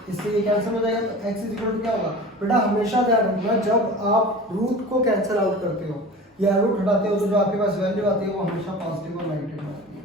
इससे ये कैंसिल हो जाएगा। तो x इज इक्वल टू क्या होगा, बेटा हमेशा ध्यान रखना जब आप रूट को कैंसिल आउट करते हो या रूट हटाते हो तो जो आपके पास वैल्यू आती है वो हमेशा पॉजिटिव और नेगेटिव में आती है।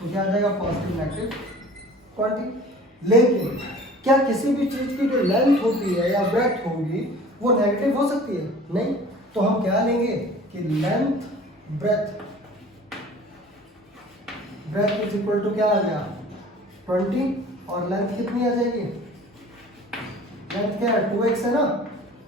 तो क्या आ जाएगा पॉजिटिव नेगेटिव 20। लेकिन क्या किसी भी चीज की जो लेंथ होती है या ब्रेथ होगी वो नेगेटिव हो सकती है, नहीं। तो हम क्या लेंगे कि length breadth is equal to क्या आ गया 20 और लेंथ कितनी आ जाएगी, लेंथ क्या है 2x है ना,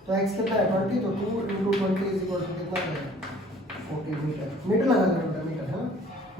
तो x कितना है 20, तो 2 इंटू 20 इज इक्वल टू कितना आएगा 40 मीटर। मीटर लगा दें, मीटर है ना,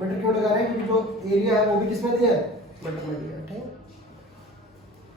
मीटर क्यों लगा रहे हैं क्योंकि जो एरिया है वो भी किसमें दिया है मीटर में दिया है। ठीक है,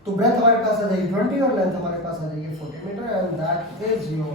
तो ब्रेथ हमारे पास आ जाएगी 20 और लेंथ हमारे पास आ जाएगी 40 metre and that is your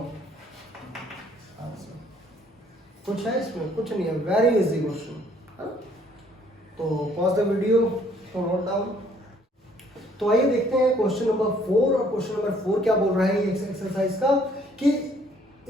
answer. कुछ है इसमें, कुछ नहीं है, वेरी इजी क्वेश्चन। तो pause the video to note down. तो आइए देखते हैं क्वेश्चन नंबर 4। और क्वेश्चन नंबर 4 क्या बोल रहा है ये एक्सरसाइज का कि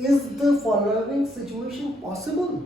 is the following situation possible,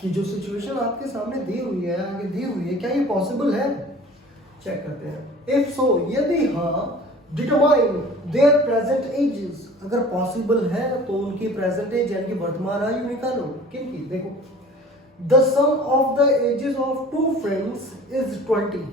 कि जो सिचुएशन आपके सामने दी हुई है, आगे दी हुई है, क्या ये पॉसिबल है। चेक करते हैं। इफ सो, यदि हाँ, डिटरमाइन देयर प्रेजेंट एजेस, अगर पॉसिबल है तो उनकी प्रेजेंट एज यानी कि वर्तमान आयु निकालो। किनकी, देखो the sum of the ages of 2 friends is 20।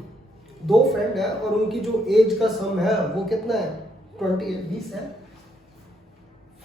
2 friend है और उनकी जो एज का सम है वो कितना है 20 है, 20 है।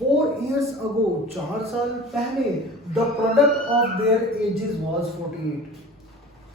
4 years ago, 4 साल पहले, the product of their edges was 48।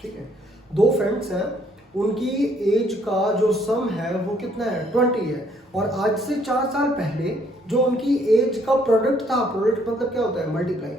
ठीक है, 2 फ्रेंड्स हैं, उनकी एज का जो सम है वो कितना है 20 है, और आज से 4 साल पहले जो उनकी एज का प्रोडक्ट था, प्रोडक्ट मतलब क्या होता है मल्टीप्लाई,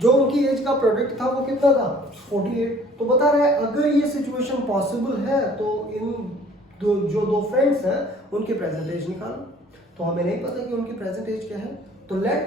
जो उनकी एज का प्रोडक्ट था वो कितना था 48। तो बता रहा है अगर ये सिचुएशन पॉसिबल है तो इन जो 2 फ्रेंड्स हैं उनकी प्रेजेंट एज निकालो। तो हमें नहीं पता कि उनकी प्रेजेंट एज क्या है, तो लेट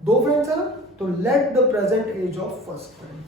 2 फ्रेंड्स है ना, तो let the present age of first friend.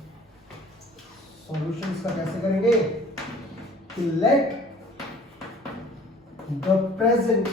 Solutions का कैसे करेंगे, let the present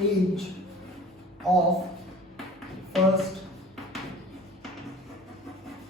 age of first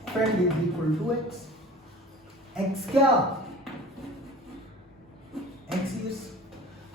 friend is equal to x। x क्या, x इज,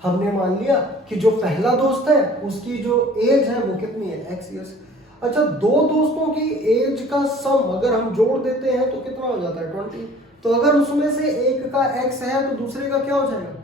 हमने मान लिया कि जो पहला दोस्त है उसकी जो एज है वो कितनी है x इयर्स। अच्छा, 2 दोस्तों की एज का सम अगर हम जोड़ देते हैं तो कितना हो जाता है 20। तो अगर उसमें से एक का x है तो दूसरे का क्या हो जाएगा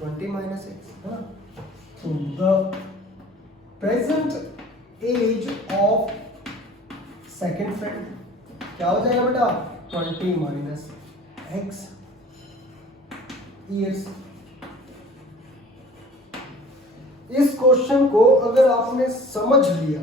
20 माइनस x, है ना। तो the present age of second friend क्या हो जाएगा बेटा 20 माइनस x ईयर्स। इस क्वेश्चन को अगर आपने समझ लिया,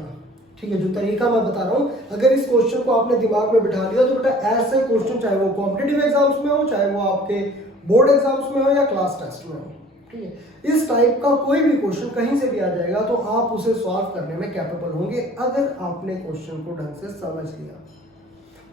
ठीक है, जो तरीका मैं बता रहा हूं, अगर इस क्वेश्चन को आपने दिमाग में बिठा लिया तो बेटा ऐसे क्वेश्चन चाहे वो कॉम्पिटिटिव एग्जाम्स में हो, चाहे वो आपके बोर्ड एग्जाम्स में हो या क्लास टेस्ट में हो, ठीक है, इस टाइप का कोई भी क्वेश्चन कहीं से भी आ जाएगा तो आप उसे सॉल्व करने में कैपेबल होंगे अगर आपने क्वेश्चन को ढंग से समझ लिया।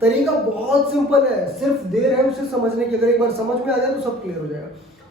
तरीका बहुत सिंपल है, सिर्फ देर है उसे समझने की। अगर एक बार समझ में आ जाए तो सब क्लियर हो जाएगा।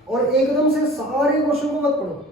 और एकदम से सारे क्वेश्चन को मत पढ़ो,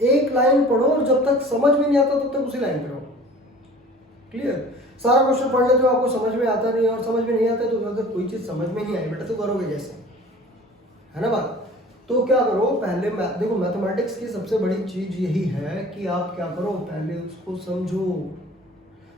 एक लाइन पढ़ो और जब तक समझ में नहीं आता तब तक उसी लाइन पे रहो। क्लियर, सारा क्वेश्चन पढ़ लेते हो आपको समझ में आता नहीं और समझ में नहीं आता तो अगर कोई चीज समझ में नहीं आई बेटा तो करोगे जैसे, है ना बात। तो क्या करो, पहले देखो मैथमेटिक्स की सबसे बड़ी चीज यही है कि आप क्या करो, पहले उसको समझो।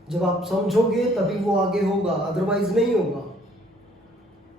जब आप समझोगे तभी वो आगे होगा, अदरवाइज नहीं होगा।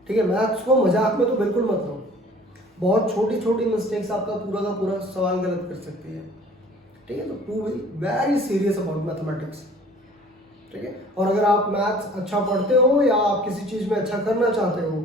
ठीक है, मैथ्स को मजाक में तो बिल्कुल मत लो। बहुत छोटी छोटी मिस्टेक्स आपका पूरा का पूरा सवाल गलत कर सकती है। ठीक है, तो to be very serious about mathematics. ठीक है, और अगर आप मैथ्स अच्छा पढ़ते हो या आप किसी चीज में अच्छा करना चाहते हो,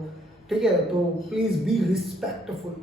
ठीक है, तो प्लीज बी रिस्पेक्टफुल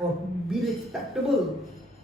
और be respectable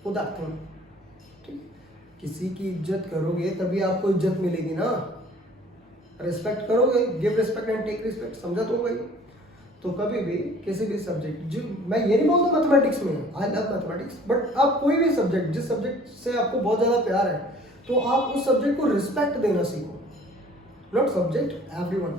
for that thing. ठीक, किसी की इज्जत करोगे तभी आपको इज्जत मिलेगी ना। रिस्पेक्ट करोगे, give respect and take respect, समझा तो भाई। तो कभी भी किसी भी सब्जेक्ट, जो मैं ये नहीं बोलता मैथमेटिक्स में, आई लव मैथमेटिक्स, बट आप कोई भी सब्जेक्ट, जिस सब्जेक्ट से आपको बहुत ज़्यादा प्यार है, तो आप उस सब्जेक्ट को रिस्पेक्ट देना सीखो, नॉट सब्जेक्ट एवरीवन।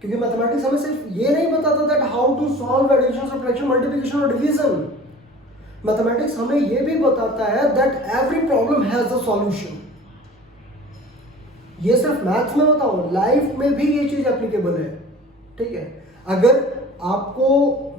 क्योंकि मैथमेटिक्स हमें सिर्फ ये नहीं बताता that how to solve addition, subtraction, multiplication और डिवीजन। मैथमेटिक्स हमें ये भी बताता है that every problem has a solution. ये सिर्फ मैथ्स में बताओ, लाइफ में भी ये चीज एप्लीकेबल है। ठीक है, अगर आपको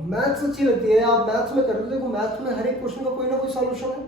मैथ्स अच्छी लगती है, आप मैथ्स में करते हो, देखो मैथ्स में हर एक क्वेश्चन का कोई ना कोई सॉल्यूशन है,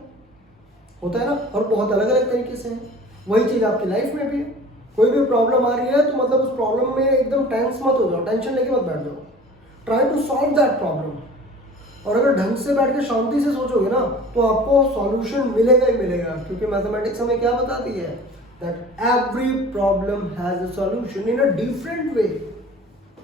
होता है ना, और बहुत अलग अलग तरीके से है। वही चीज आपकी लाइफ में भी है। कोई भी प्रॉब्लम आ रही है तो मतलब उस प्रॉब्लम में एकदम टेंस मत हो जाओ, टेंशन लेके मत बैठ जाओ, try to solve that problem. और अगर ढंग से बैठ के शांति से सोचोगे ना, तो आपको सॉल्यूशन मिलेगा ही मिलेगा। क्योंकि मैथमेटिक्स हमें क्या बताती है, that every problem has a solution in a different way.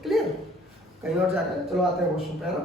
Clear? कहीं और जा रहे हैं, चलो आते हैं क्वेश्चन पे, है ना।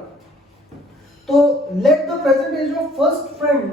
तो let the present age of first friend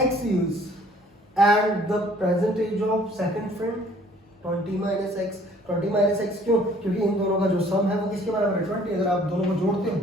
x use and the present age of second friend 20 minus x. 20 minus x क्यों? क्योंकि इन दोनों का जो सम है वो किसके बराबर है, 20। अगर आप दोनों को जोड़ते हो,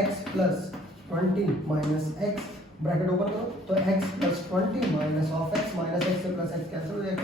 x plus 20 minus x, bracket open करो, तो x plus 20 minus of x, minus x से प्लस एक्स कैंसिल हो जाएगा।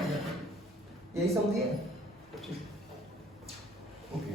यही समझिए। ओके,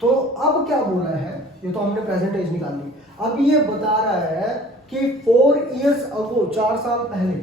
तो अब क्या बोला है, ये तो हमने प्रेजेंट एज निकाल ली। अब ये बता रहा है कि 4 इयर्स अगो, 4 साल पहले,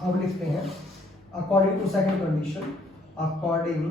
अब लिखते हैं according to second condition, according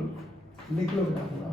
लिख लो क्या पूरा,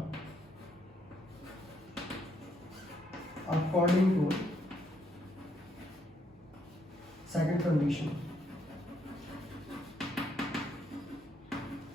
according to second condition,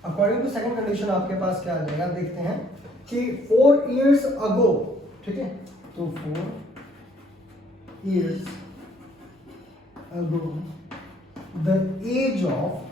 according to second condition आपके पास क्या आ जाएगा, देखते हैं कि 4 इयर्स अगो, ठीक है, तो 4 years ago the age of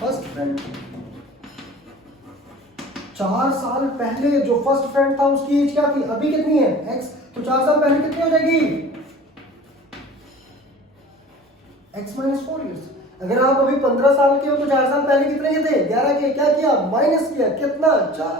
first friend, 4 साल पहले जो फर्स्ट फ्रेंड था उसकी एज क्या थी, अभी कितनी है, x, तो 4 साल पहले कितनी हो जाएगी, x माइनस 4 इयर्स। अगर आप अभी 15 साल के हो तो 4 साल पहले कितने के थे, 11 के, क्या किया, माइनस किया, कितना, 4।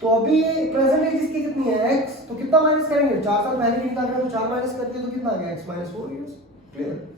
तो अभी प्रेजेंट एज इसकी कितनी है, x, तो कितना माइनस करेंगे, 4 साल पहले की निकाल रहे हो, 4 माइनस करते तो कितना आ गया, x माइनस 4 इयर्स। क्लियर?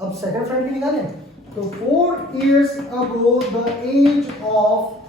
अब सेकंड फ्रेंड की निकालें, तो 4 years ago the age of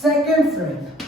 second friend,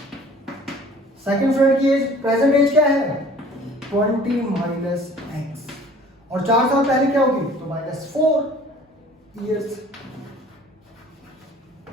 second friend की एज, प्रेजेंट एज क्या है, 20 माइनस एक्स, और 4 साल पहले क्या होगी, तो माइनस 4 इयर्स।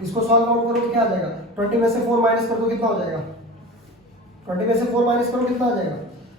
इसको सॉल्व आउट करो तो क्या आ जाएगा, 20 में से 4 माइनस कर दो कितना हो जाएगा, 20 में से 4 माइनस करो कितना आ जाएगा,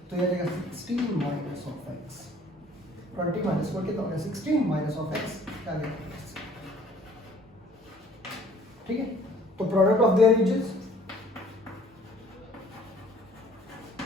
तो ये आ जाएगा 16 माइनस ऑफ एक्स। 20 माइनस 4 कितना हो गया, 16 माइनस ऑफ एक्स, क्या आ गया, ठीक है। तो product of their edges,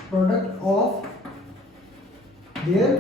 product of their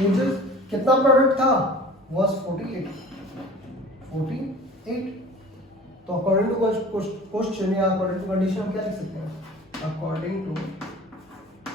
edges कितना प्रोडक्ट था, was 48। तो अकॉर्डिंग टू क्वेश्चन या अकॉर्डिंग टू कंडीशन हम क्या लिख सकते हैं, अकॉर्डिंग टू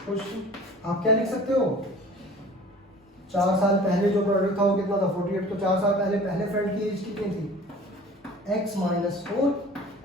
क्वेश्चन आप क्या लिख सकते हो, 4 साल पहले जो प्रोडक्ट था वो कितना था, 48। तो 4 साल पहले पहले फ्रेंड की एज कितनी थी, x माइनस 4,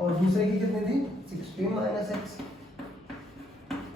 और दूसरे की कितनी थी, 16 माइनस एक्स,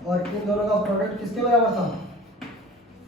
और इन दोनों का प्रोडक्ट किसके बराबर था,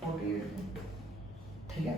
48। ठीक है,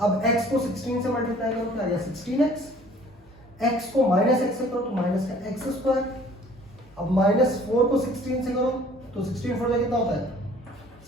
अब x को 16 से मल्टीप्लाई करो, क्या आ गया, 16x, x को माइनस x से करो तो माइनस का एक्स स्क्वायर, अब माइनस 4 को 16 से करो तो 16 4 कितना होता है,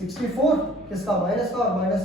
64, किसका, माइनस का, और माइनस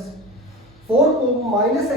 4 को माइनस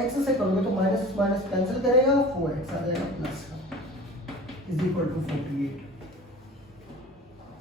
x से करोगे तो माइनस माइनस कैंसिल करेगा, 4x आ जाएगा प्लस का, इज इक्वल टू 48।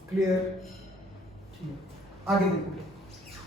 क्लियर? ठीक है, आगे देखो,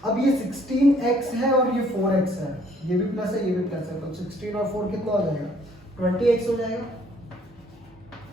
अब ये 16x है और ये 4x है, ये भी प्लस है ये भी प्लस है, तो 16 और 4 कितना हो जाएगा, 20x हो जाएगा।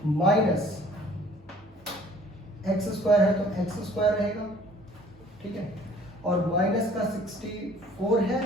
माइनस एक्स स्क्वायर है तो एक्स स्क्वायर रहेगा, ठीक है, और माइनस का 64 है,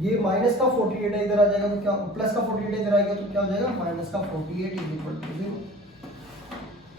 ये माइनस का 48 है, इधर आ जाएगा तो क्या, प्लस का 48 इधर आएगा तो क्या हो जाएगा, माइनस का 48 इज इक्वल टू 0।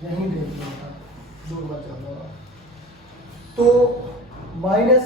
यहीं देख लो, दूर मत जाना। तो माइनस,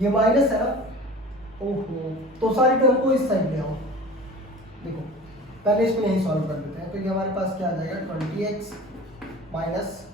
ये माइनस है ना, ओहो, तो सारी टर्म को इस साइड ले आओ। देखो पहले इसको यहीं सॉल्व कर देते हैं, तो ये हमारे पास क्या आ जाएगा 20x माइनस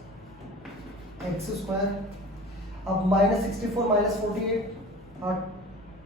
एक्स स्क्वायर, अब माइनस 64 माइनस 48, 8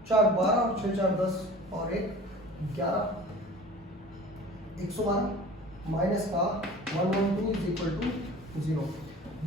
4 12 और 6 4 10 और 1 11, 112 माइनस का 112 इज इक्वल टू 0।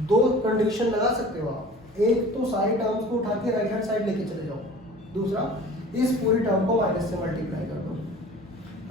दो कंडीशन लगा सकते हो आप, एक तो सारी टर्म्स को उठा के राइट हैंड साइड लेके चले जाओ, दूसरा इस पूरी टर्म को माइनस से मल्टीप्लाई कर दो।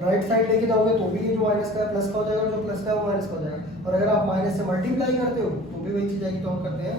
राइट साइड लेके जाओगे तो भी जो माइनस का है प्लस का हो जाएगा, जो प्लस का है वो माइनस का हो जाएगा, और अगर आप माइनस से मल्टीप्लाई करते हो तो भी वही चीज आएगी। तो हम करते हैं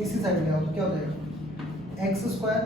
इसी साइड ले आओ तो क्या हो जाएगा एक्स स्क्वायर,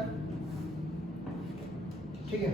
ठीक है,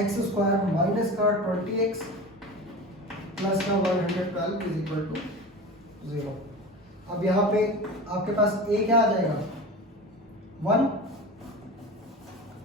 एक्स स्क्वायर माइनस का 20x प्लस का 112 इज इक्वल टू 0। अब यहाँ पे आपके पास a क्या आ जाएगा 1,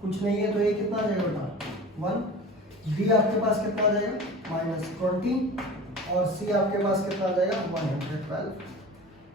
कुछ नहीं है तो a कितना आ जाएगा बेटा 1, b आपके पास कितना आ जाएगा -20 और c आपके पास कितना आ जाएगा 112।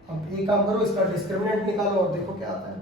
अब एक काम करो, इसका डिस्क्रिमिनेंट निकालो और देखो क्या आता है,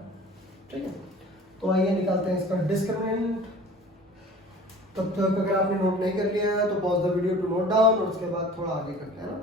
ठीक है। तो आइए निकालते हैं इसका डिस्क्रिमिनेंट। तब तक अगर आपने नोट नहीं कर लिया है तो pause the video to note down और उसके बाद थोड़ा आगे करते हैं ना,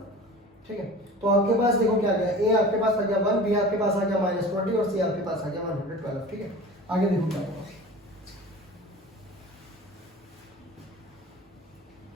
ठीक है। तो आपके पास देखो क्या गया, a आपके पास आ गया 1, b आपके पास आ गया -20 और c आपके पास आ गया 112, ठीक है। आगे देखो क्या होगा,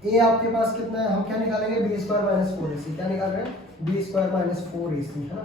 a आपके पास कितना है, हम क्या निकालेंगे b² - 4ac, क्या निकाल रहे हैं b² - 4ac, है ना।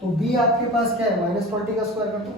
तो b आपके पास क्या है -20 का स्क्वायर कर दो,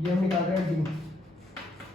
ये हम निकाल रहे हैं d,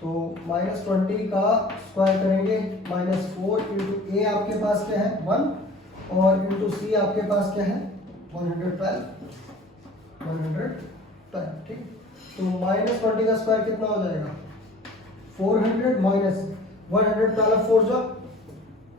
तो -20 का स्क्वायर करेंगे -4 इंटू a आपके पास क्या है 1 और इंटू c आपके पास क्या है 112, ठीक। तो -20 का स्क्वायर कितना हो जाएगा 400 माइनस 112 4 जो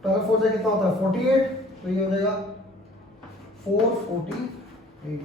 12 4 से कितना होता है 48, तो ये हो जाएगा 448,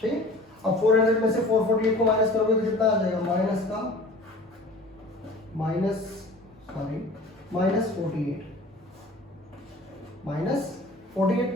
ठीक। अब 400 में से 448 को माइनस करोगे तो कितना आ जाएगा -48।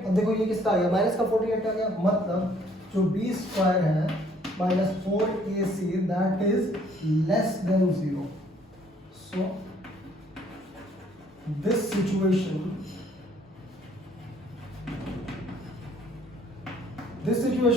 अब देखो ये किसका आ गया, माइनस का 48 आ गया, मतलब जो b स्क्वायर है -4ac that is less than 0। So this situation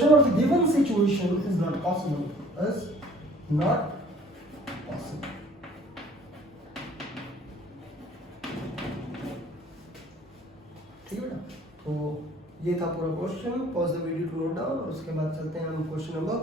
or the given situation is not possible, ठीक है बेटा। तो ये था पूरा question, pause the video to note down और उसके बाद चलते हैं हम क्वेश्चन नंबर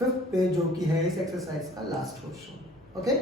5 पे, जो कि है इस एक्सरसाइज का लास्ट क्वेश्चन। ओके,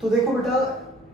तो देखो बेटा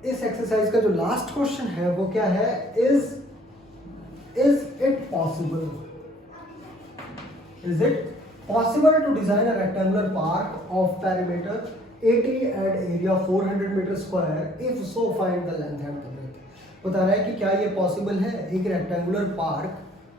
इस एक्सरसाइज का जो लास्ट क्वेश्चन है वो क्या है, is it possible to design a rectangular park of perimeter 80 and area 400 metre square, if so find the length and the breadth. बता रहा है कि क्या ये पॉसिबल है एक रेक्टेंगुलर पार्क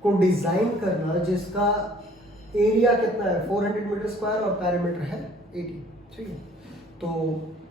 को डिजाइन करना जिसका एरिया कितना है 400 मीटर स्क्वायर और पेरीमीटर है 80, ठीक है। तो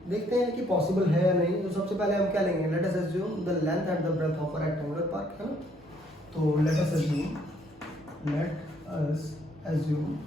देखते हैं कि पॉसिबल है या नहीं। तो सबसे पहले हम क्या लेंगे, let us assume the length and the breadth of a rectangular park, है ना। तो let us assume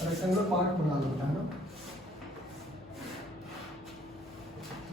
rectangular park बना लेता है ना।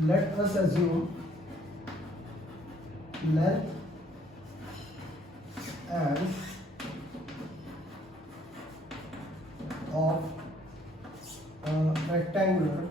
Let us assume length and of rectangular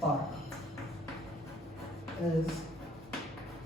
park is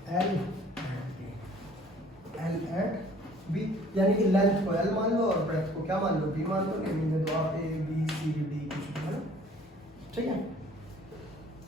L and B, यानी कि लेंथ को L मान लो और ब्रेथ को क्या मान लो B मान लो, नहीं तो आप A B C D कुछ भी, है ना, ठीक है।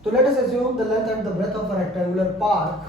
तो let us assume the length and the breadth of a rectangular park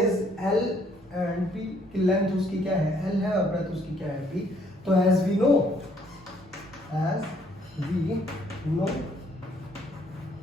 is L and B की लेंथ उसकी क्या है L है और ब्रेथ उसकी क्या है B। तो as we know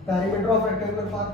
perimeter of rectangular path,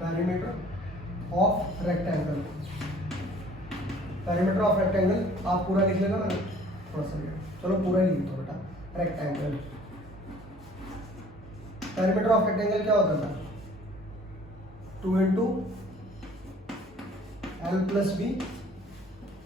perimeter of rectangle, perimeter of rectangle आप पूरा लिख लेना, मैंने थोड़ा सा लिया, चलो पूरा ही लिख दो बेटा। रेक्टेंगल, पेरीमीटर ऑफ रेक्टेंगल क्या होता था? 2 इंटू एल प्लस बी,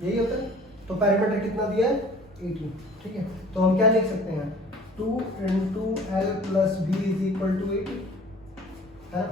यही होता है। तो पेरीमीटर कितना दिया है? 18, ठीक है। तो हम क्या लिख सकते हैं? 2 into L plus B is equal to 80, है ना।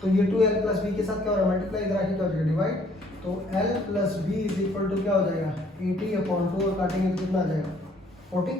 तो ये 2l प्लस बी के साथ क्या हो रहा है? मल्टीप्लाई, इधर आके क्या हो जाएगा? डिवाइड। तो l plus B is equal to क्या हो जाएगा? 80/2, और काटेंगे तो कितना आ जाएगा? 40।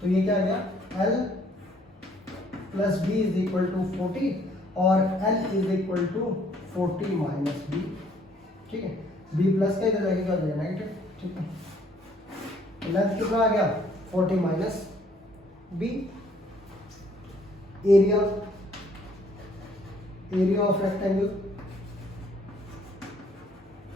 तो ये क्या आ गया? l plus B is equal to 40 और l is equal to 40 minus B, ठीक है। b प्लस का इधर जाके क्या हो जाएगा? नेगेटिव, ठीक है। लेंथ कितना आ गया? 40 minus B. Area, area of rectangle,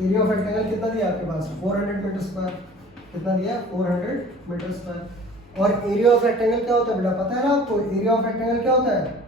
area of rectangle कितना दिया आपके पास? 400 मीटर स्क्वायर। कितना दिया? 400 मीटर स्क्वायर। और एरिया ऑफ रेक्टेंगल क्या होता है बेटा? पता है ना आपको? एरिया ऑफ रेक्टेंगल क्या होता है?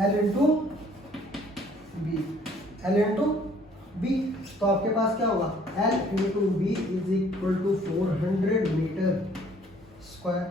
L into B, L into B. तो आपके पास क्या होगा? L into B is equal to 400 metre square,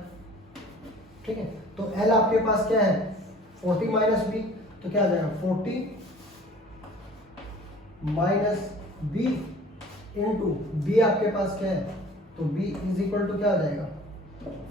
ठीक है। तो L आपके पास क्या है? 40 माइनस बी, तो क्या आ जाएगा? 40 माइनस बी इंटू बी आपके पास क्या है? तो बी इज इक्वल टू क्या आ जाएगा?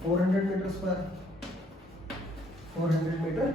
400 मीटर स्क्वायर, 400 मीटर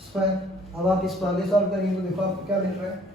स्क्वायर। अब आप इसको आगे सॉल्व करेंगे तो देखो आपको क्या मिल रहा है?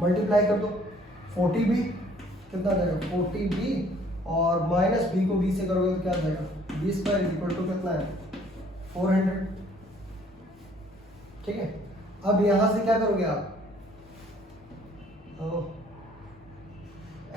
मल्टीप्लाई कर दो, 40 बी कितना आ जाएगा? 40 बी और माइनस बी को बी से करोगे तो क्या आ जाएगा? B square is equal to कितना है? 400, ठीक है। अब यहां से क्या करोगे आप?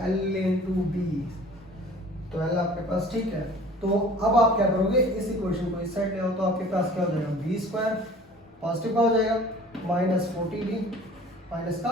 L इंटू बी, तो L आपके पास, ठीक है। तो अब आप क्या करोगे? इस इक्वेशन को इस साइड ले आओ, तो आपके पास क्या हो जाएगा? बी स्क्वायर पॉजिटिव का हो जाएगा माइनस 40 बी, माइनस का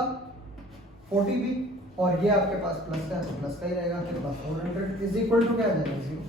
40 बी, और ये आपके पास प्लस का है तो प्लस का ही रहेगा। आपके पास 400 इज इक्वल टू क्या आ जाएगा? 0।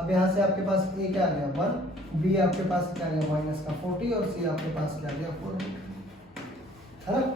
अब यहाँ से आपके पास ए क्या आ गया? 1, बी आपके पास क्या आ गया? माइनस का 40, और सी आपके पास क्या आ गया? 400, है ना,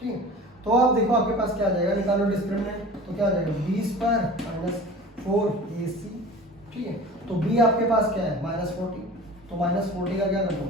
ठीक है। तो आप देखो आपके पास क्या आ जाएगा? निकालो डिस्क्रिमिनेंट, तो क्या आ जाएगा? बी स्क्वायर माइनस 4ac, ठीक है। तो बी आपके पास क्या है? माइनस 40, तो माइनस 40 का क्या कर दो?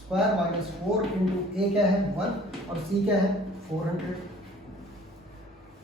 स्क्वायर माइनस 4 इंटू ए क्या है? 1, और सी क्या है? 400,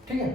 ठीक है।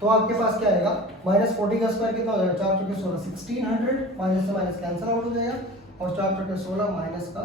तो आपके पास क्या आएगा? माइनस 40 का स्क्वायर कितना हो जाएगा? 4 चौके 16, 1600, माइनस से माइनस कैंसिल आउट हो जाएगा, और 4 चौके 16 माइनस का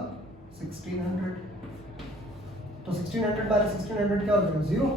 1600, तो 1600 माइनस 1600 क्या हो जाएगा? 0।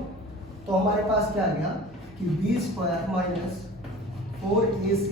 तो हमारे पास क्या आ गया कि B square minus 4ac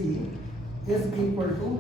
is equal to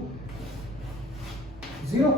0।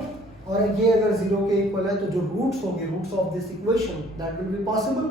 और ये अगर 0 के इक्वल है तो जो रूट्स होंगे, roots of this equation, that will be possible.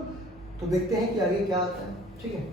तो देखते हैं कि आगे क्या आता है, ठीक है।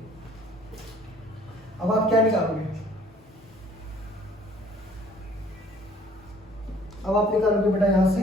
अब आप क्या निकालोगे? अब आप निकालोगे बेटा यहां से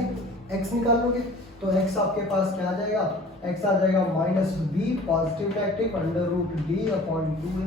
x निकाल लोगे, तो x आपके पास क्या आ जाएगा? x आ जाएगा minus B positive negative under root D upon 2a,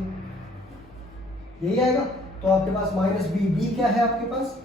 यही आएगा। तो आपके पास माइनस बी, बी क्या है आपके पास?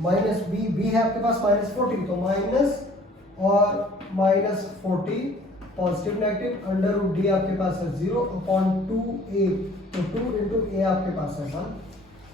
माइनस बी, बी है आपके पास माइनस 40, तो माइनस और minus 40 positive negative under root D आपके पास है 0 अपॉन 2a, तो 2 इंटू ए आपके पास है 1,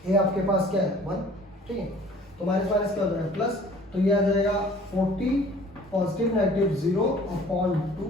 ए आपके पास क्या है? 1, ठीक है। तो माइनस माइनस क्या हो जाएगा? प्लस, तो ये आ जाएगा 40 पॉजिटिव नेगेटिव 0 अपॉन 2,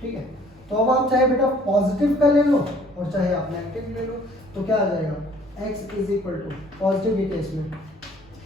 ठीक है। तो अब आप चाहे बेटा पॉजिटिव का ले लो और चाहे आप नेगेटिव ले लो, तो क्या आ जाएगा? x is equal to, positive के केस में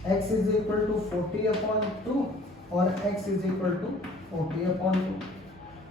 x is equal to 40 upon 2 और x is equal to 40 upon 2,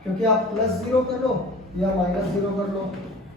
क्योंकि आप प्लस 0 कर लो या माइनस 0 कर लो,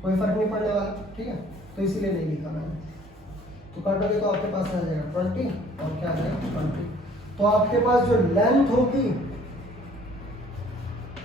कोई फर्क नहीं पड़ने वाला, ठीक है। तो इसीलिए नहीं लिखा मैंने। तो काटोगे तो आपके पास आ जाएगा 20 और क्या आ जाएगा? 20। तो आपके पास जो लेंथ होगी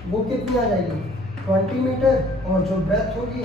वो कितनी आ जाएगी? 20 मीटर, और जो ब्रेथ होगी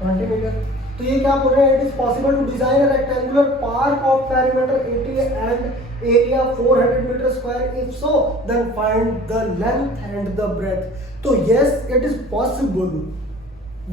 20 मीटर। तो ये क्या बोल रहे हैं, it is possible to design a rectangular park of perimeter 80 and area 400 metre square, if so then find the length and the breadth. तो yes it is possible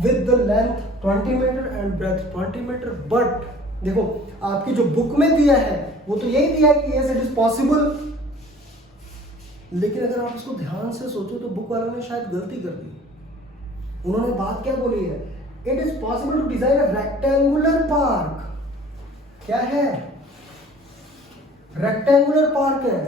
with the length 20 metre and breadth 20 metre, but देखो आपकी जो बुक में दिया है वो तो यही दिया है कि यस इट इज पॉसिबल, लेकिन अगर आप इसको ध्यान से सोचो तो बुक वालों ने शायद गलती कर दी। उन्होंने बात क्या बोली है, it is possible to design a rectangular park. क्या है, रेक्टेंगुलर पार्क है,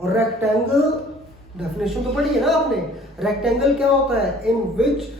और रेक्टेंगल डेफिनेशन तो पढ़ी है ना आपने। रेक्टेंगल क्या होता है, इन विच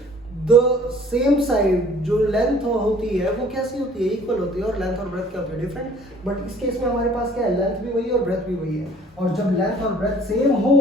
द सेम साइड जो लेंथ होती है वो कैसी होती है, इक्वल होती है, और लेंथ और ब्रेथ क्या होती है, डिफरेंट। बट इस केस में हमारे पास क्या है, लेंथ भी वही है और ब्रेथ भी वही है, और जब लेंथ और ब्रेथ सेम हो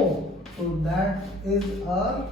तो दैट इज अ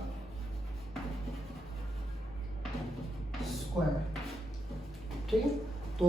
स्क्वायर। ठीक है, तो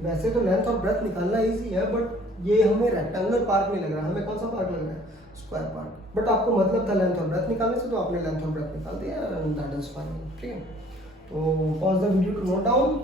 वैसे तो लेंथ और ब्रेथ निकालना इजी है, बट ये हमें रेक्टेंगुलर पार्क नहीं लग रहा, हमें कौन सा पार्क लग रहा है, स्क्वायर पार्क। बट आपको मतलब था लेंथ और ब्रेथ निकालने से, तो आपने लेंथ और ब्रेथ निकाल दिया एंड दैट इज फाइन। ठीक है, तो pause the video to note down.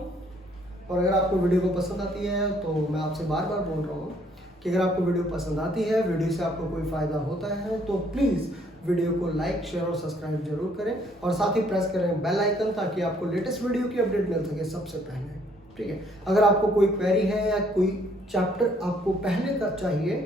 और अगर आपको वीडियो को पसंद आती है तो मैं आपसे बार बार बोल रहा हूँ कि अगर आपको वीडियो पसंद आती है, वीडियो से आपको कोई फ़ायदा होता है, तो प्लीज़ वीडियो को लाइक शेयर और सब्सक्राइब जरूर करें, और साथ ही प्रेस करें बेल आइकन, ताकि आपको लेटेस्ट वीडियो की अपडेट मिल सके सबसे पहले। ठीक है, अगर आपको कोई क्वेरी है या कोई चैप्टर आपको पहले का चाहिए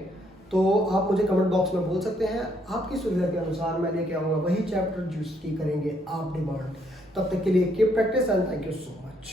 तो आप मुझे कमेंट बॉक्स में बोल सकते हैं, आपकी सुविधा के अनुसार मैं लेके आऊँगा वही चैप्टर जिसकी करेंगे आप डिमांड। तब तक के लिए keep practice and thank you so much.